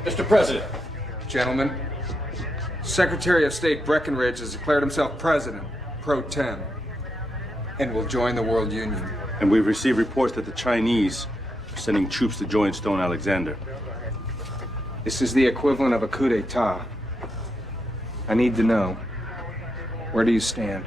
Mr. President. Gentlemen, Secretary of State Breckinridge has declared himself president, pro tem, and will join the World Union. And we've received reports that the Chinese are sending troops to join Stone Alexander. This is the equivalent of a coup d'etat. I need to know, where do you stand?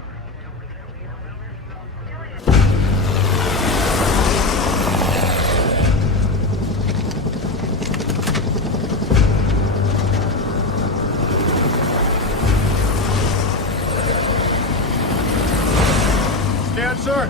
Sir.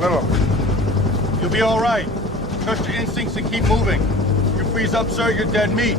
Little. You'll be all right. Trust your instincts and keep moving. You freeze up, sir, you're dead meat.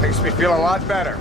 Makes me feel a lot better.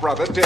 Brother Dave.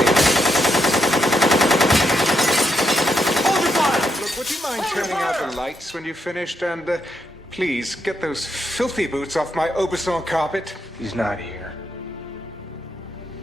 Hold your fire! Look, would you mind turning out the lights when you've finished? And please, get those filthy boots off my Aubusson carpet. He's not here.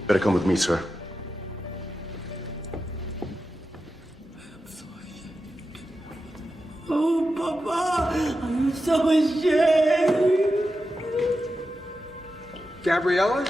Better come with me, sir. Oh, Papa, I'm so ashamed. Gabriella?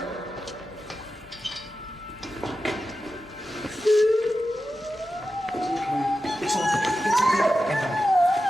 It's all good. It's okay.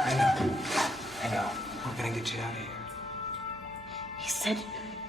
I know. We're gonna get you out of here. He said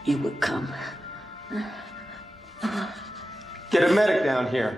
you would come. Get a medic down here.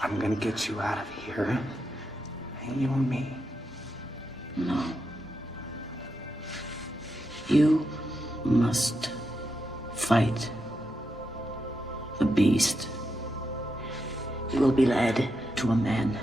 I'm gonna get you out of here. And you and me. No. You must fight the beast. You will be led to a man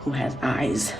who has eyes,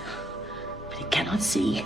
but he cannot see.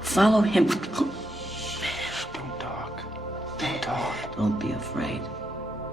Follow him. Don't talk. Don't talk. Don't be afraid.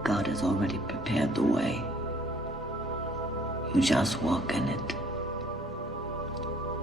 God has already prepared the way. You just walk in it.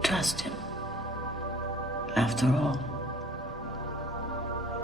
Trust him. After all,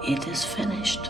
it is finished.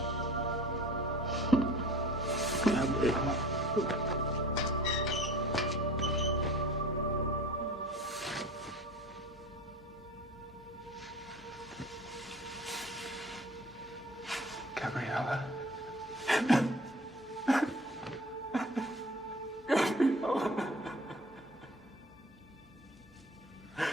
Gabriella.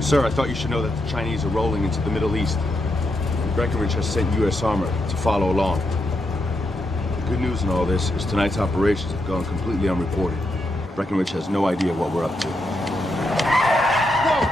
Sir, I thought you should know that the Chinese are rolling into the Middle East. Breckenridge has sent U.S. armor to follow along. The good news in all this is tonight's operations have gone completely unreported. Breckenridge has no idea what we're up to. Whoa!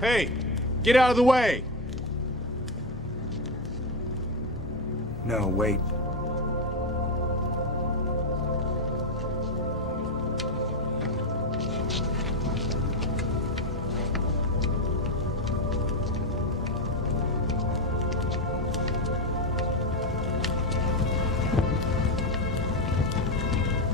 Hey, get out of the way! No, wait.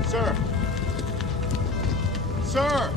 Sir! Sir!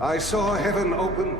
I saw heaven open,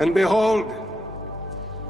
and behold,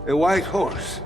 a white horse.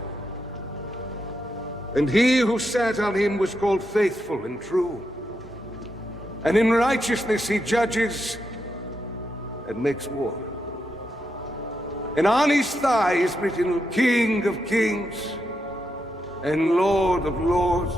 And he who sat on him was called Faithful and True. And in righteousness he judges and makes war. And on his thigh is written, King of Kings and Lord of Lords.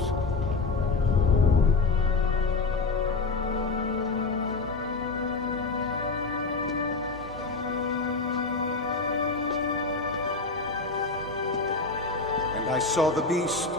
And I saw the beast,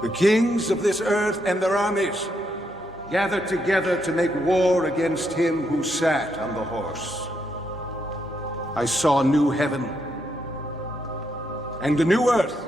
the kings of this earth and their armies, gathered together to make war against him who sat on the horse. I saw a new heaven and a new earth.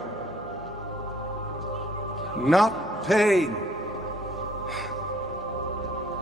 Not pain.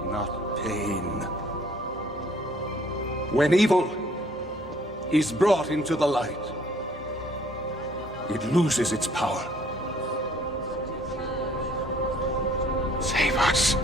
Not pain. When evil is brought into the light, it loses its power. Save us.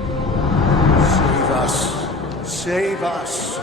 Save us. Save us.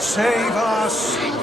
Save us! Save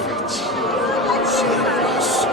us!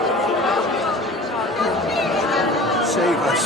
Save us!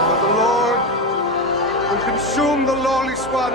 But the Lord will consume the lawless one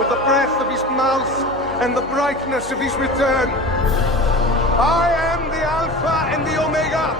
with the breath of his mouth and the brightness of his return. I am the Alpha and the Omega,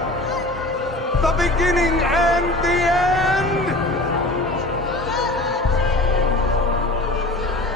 the beginning and the end!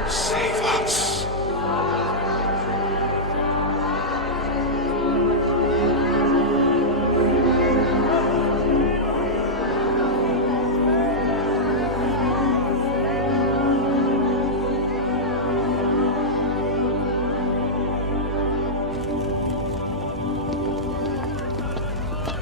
Save us.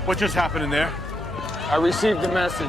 What just happened in there? I received a message.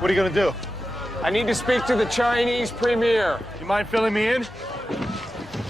What are you gonna do? I need to speak to the Chinese premier. You mind filling me in?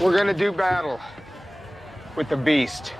We're gonna do battle with the beast.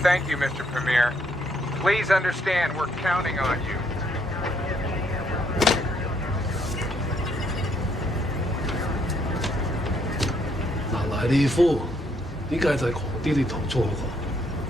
Thank you, Mr. Premier. Please understand we're counting on you. 哪来的一副？你该在皇帝里头做过，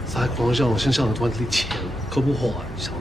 在皇上身上赚的钱可不好啊，小子。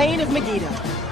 plain of Megiddo,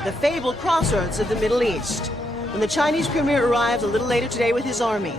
the fabled crossroads of the Middle East. When the Chinese premier arrives a little later today with his army,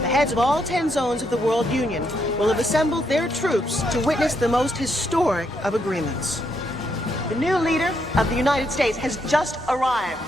the heads of all 10 zones of the World Union will have assembled their troops to witness the most historic of agreements. The new leader of the United States has just arrived.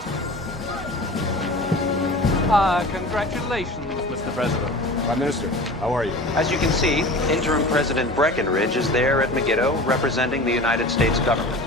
Congratulations, Mr. President. Prime Minister, how are you? As you can see, interim President Breckinridge is there at Megiddo representing the United States government,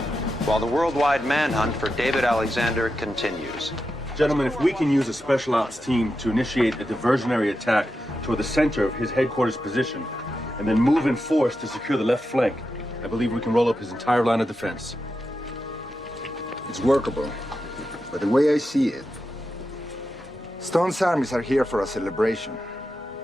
while the worldwide manhunt for David Alexander continues. Gentlemen, if we can use a special ops team to initiate a diversionary attack toward the center of his headquarters position, and then move in force to secure the left flank, I believe we can roll up his entire line of defense. It's workable, but the way I see it, Stone's armies are here for a celebration.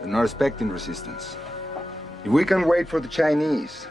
They're not expecting resistance. If we can wait for the Chinese,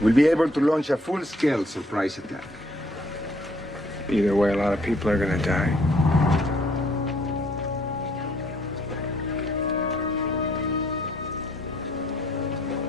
we'll be able to launch a full-scale surprise attack. Either way, a lot of people are gonna die.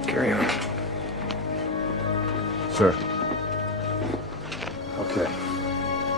Carry on. Sir. Okay.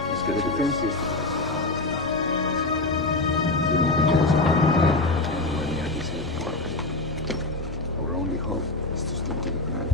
Let's get the defense system. Our only hope is to stick to the plan.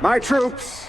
My troops,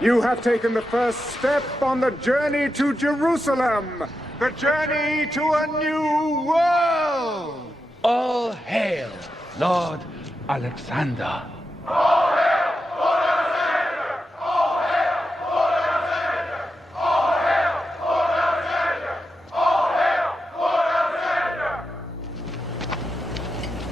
you have taken the first step on the journey to Jerusalem, the journey to a new world. All hail, Lord Alexander.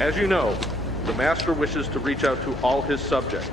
As you know, the Master wishes to reach out to all his subjects.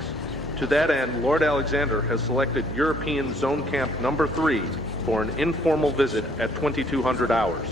To that end, Lord Alexander has selected European Zone Camp Number 3 for an informal visit at 2200 hours.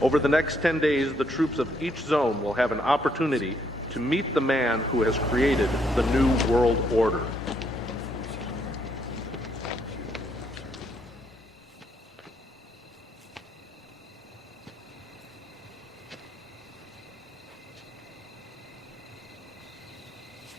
Over the next 10 days, the troops of each zone will have an opportunity to meet the man who has created the New World Order.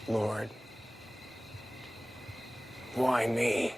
Lord, why me?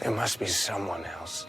There must be someone else.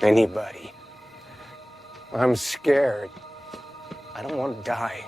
Anybody. I'm scared. I don't want to die.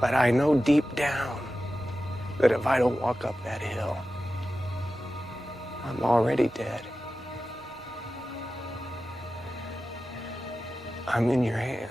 But I know deep down that if I don't walk up that hill, I'm already dead. I'm in your hands.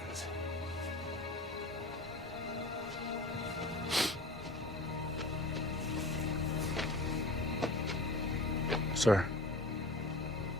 Sir,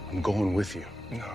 I'm going with you. No.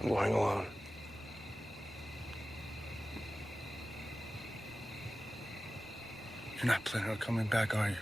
I'm going alone. You're not planning on coming back, are you?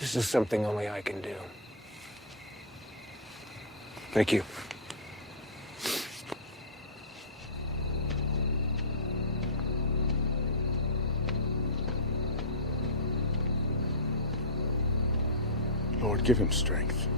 This is something only I can do. Thank you. Lord, give him strength.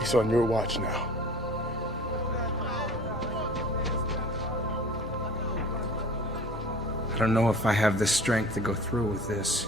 He's on your watch now. I don't know if I have the strength to go through with this.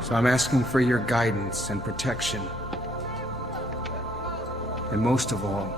So I'm asking for your guidance and protection. And most of all,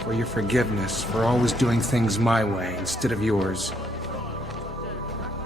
for your forgiveness for always doing things my way instead of yours.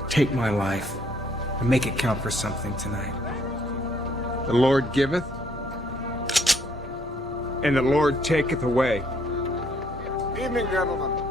Take my life and make it count for something tonight. The Lord giveth, and the Lord taketh away. Evening, gentlemen.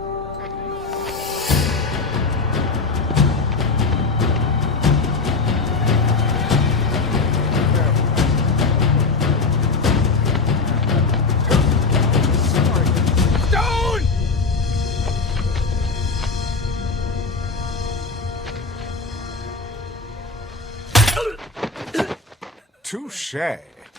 Touché.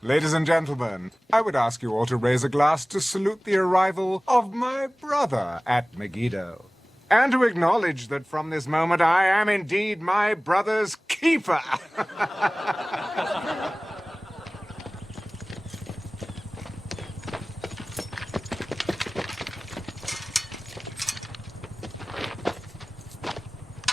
Ladies and gentlemen, I would ask you all to raise a glass to salute the arrival of my brother at Megiddo, and to acknowledge that from this moment I am indeed my brother's keeper.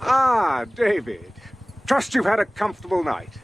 Ah, David. Trust you've had a comfortable night.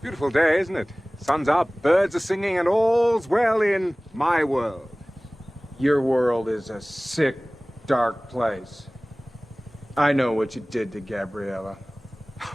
Beautiful day, isn't it? Sun's up, birds are singing, and all's well in my world. Your world is a sick, dark place. I know what you did to Gabriella.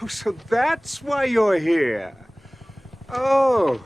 Oh, so that's why you're here. Oh,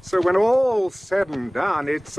so when all's said and done, it's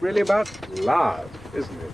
really about love, isn't it?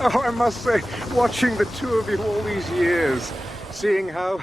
Oh, I must say, watching the two of you all these years, seeing how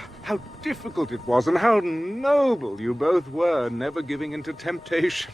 difficult it was and how noble you both were, never giving in to temptation.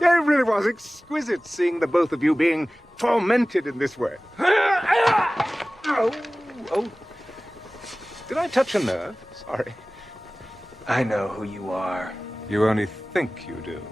Yeah, it really was exquisite seeing the both of you being tormented in this way. Oh, did I touch a nerve? Sorry. I know who you are. You only think you do.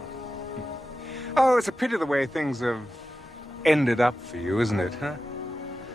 Oh, it's a pity the way things have ended up for you, isn't it, huh?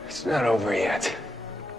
It's not over yet.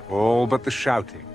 All but the shouting.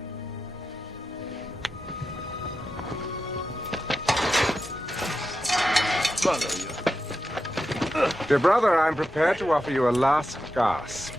Dear brother, I'm prepared to offer you a last gasp.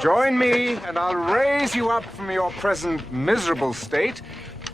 Join me, and I'll raise you up from your present miserable state,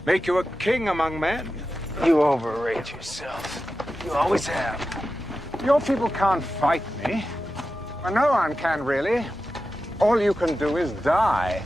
make you a king among men. You overrate yourself. You always have. Your people can't fight me. Well, no one can, really. All you can do is die.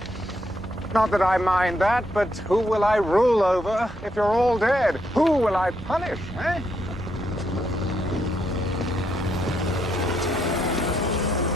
Not that I mind that, but who will I rule over if you're all dead? Who will I punish, eh?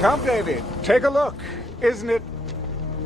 Come, David, take a look. Isn't it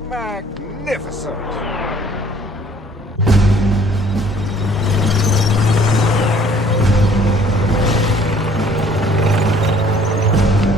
magnificent?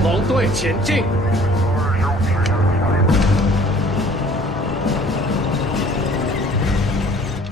龙队前进。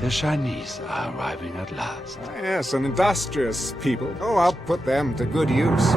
The Chinese are arriving at last. Yes, an industrious people. Oh, I'll put them to good use.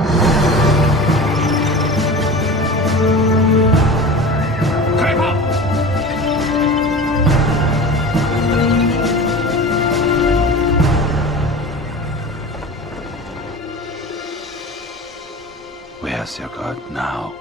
Where's your God now?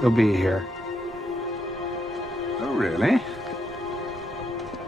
He'll be here. Oh, really?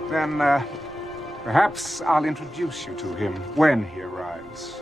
Then, perhaps I'll introduce you to him when he arrives.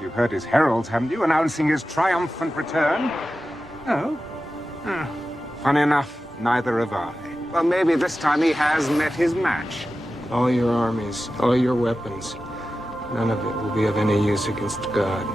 You've heard his heralds, haven't you, announcing his triumphant return? No? Funny enough, neither have I. Well, maybe this time he has met his match. All your armies, all your weapons, none of it will be of any use against God.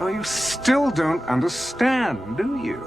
Oh, you still don't understand, do you?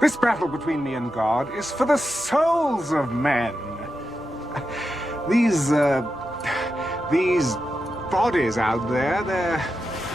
This battle between me and God is for the souls of men. These bodies out there,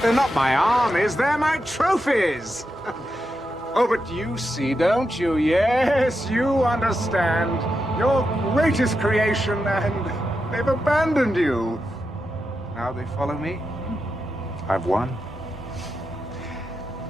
they're not my armies, they're my trophies. Oh, but you see, don't you? Yes, you understand. Your greatest creation, and they've abandoned you. Now they follow me. I've won.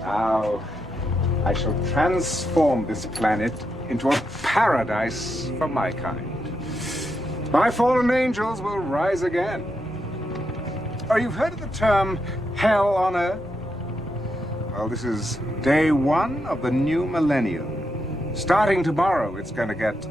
Now, I shall transform this planet into a paradise for my kind. My fallen angels will rise again. Oh, you've heard of the term hell on earth? Well, this is day one of the new millennium. Starting tomorrow, it's going to get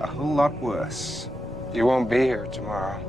a whole lot worse. You won't be here tomorrow.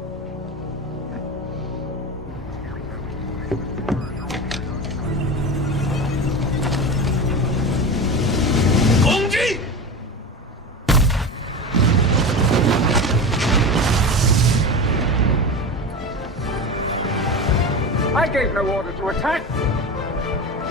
I gave no order to attack.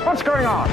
What's going on?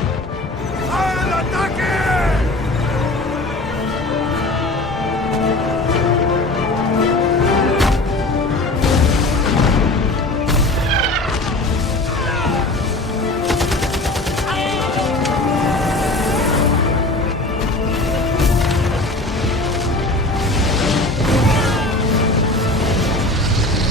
I'll attack it!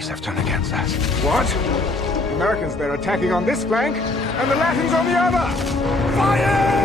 Chinese have turned against us. What? The Americans, they're attacking on this flank, and the Latins on the other! Fire!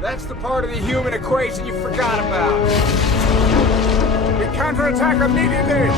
That's the part of the human equation you forgot about. We counterattack immediately!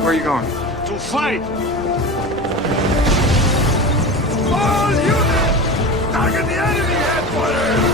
Where are you going? To fight! All units! Target the enemy headquarters!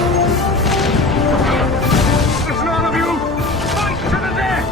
Listen, all of you! Fight to the death!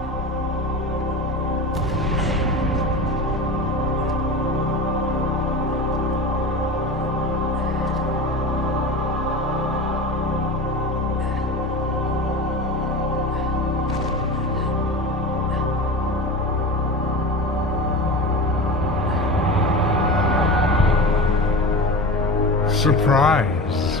Surprise.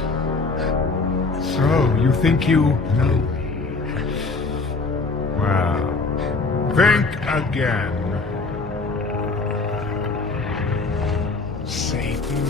So, you think you know me? Well, think again. Satan,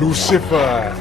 Lucifer,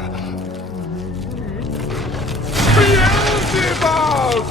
Beelzebub!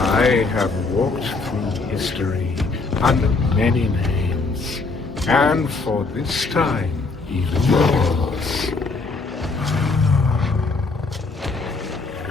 I have walked through history under many names, and for this time, even yours.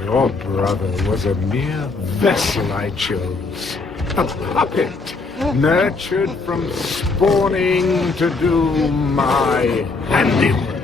Your brother was a mere vessel I chose, a puppet, nurtured from spawning to do my handiwork.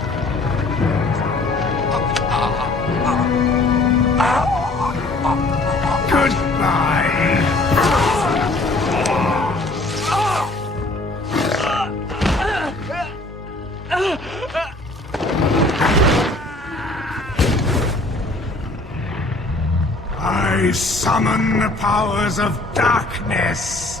I summon the powers of darkness.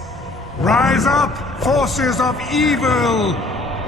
Rise up, forces of evil.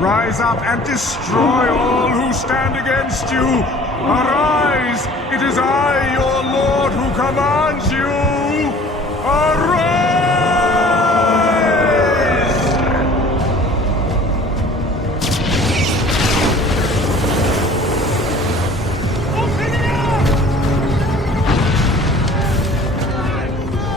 Rise up and destroy all who stand against you. Arise, it is I, your Lord, who commands you. Arise!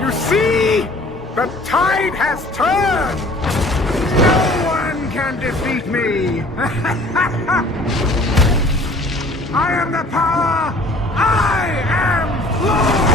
You see? The tide has turned! No one can defeat me! I am the power! I am Lord!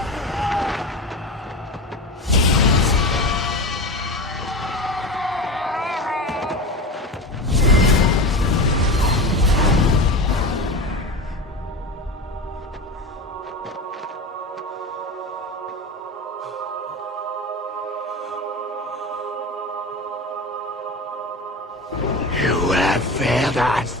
You have failed us.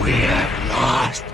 We have lost.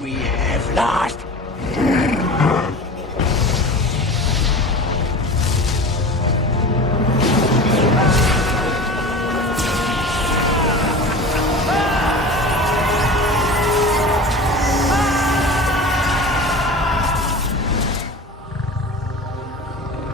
We have lost.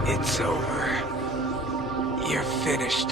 It's over. You're finished.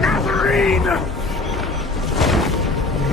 Nazarene!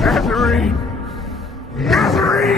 Nazarene! Nazarene!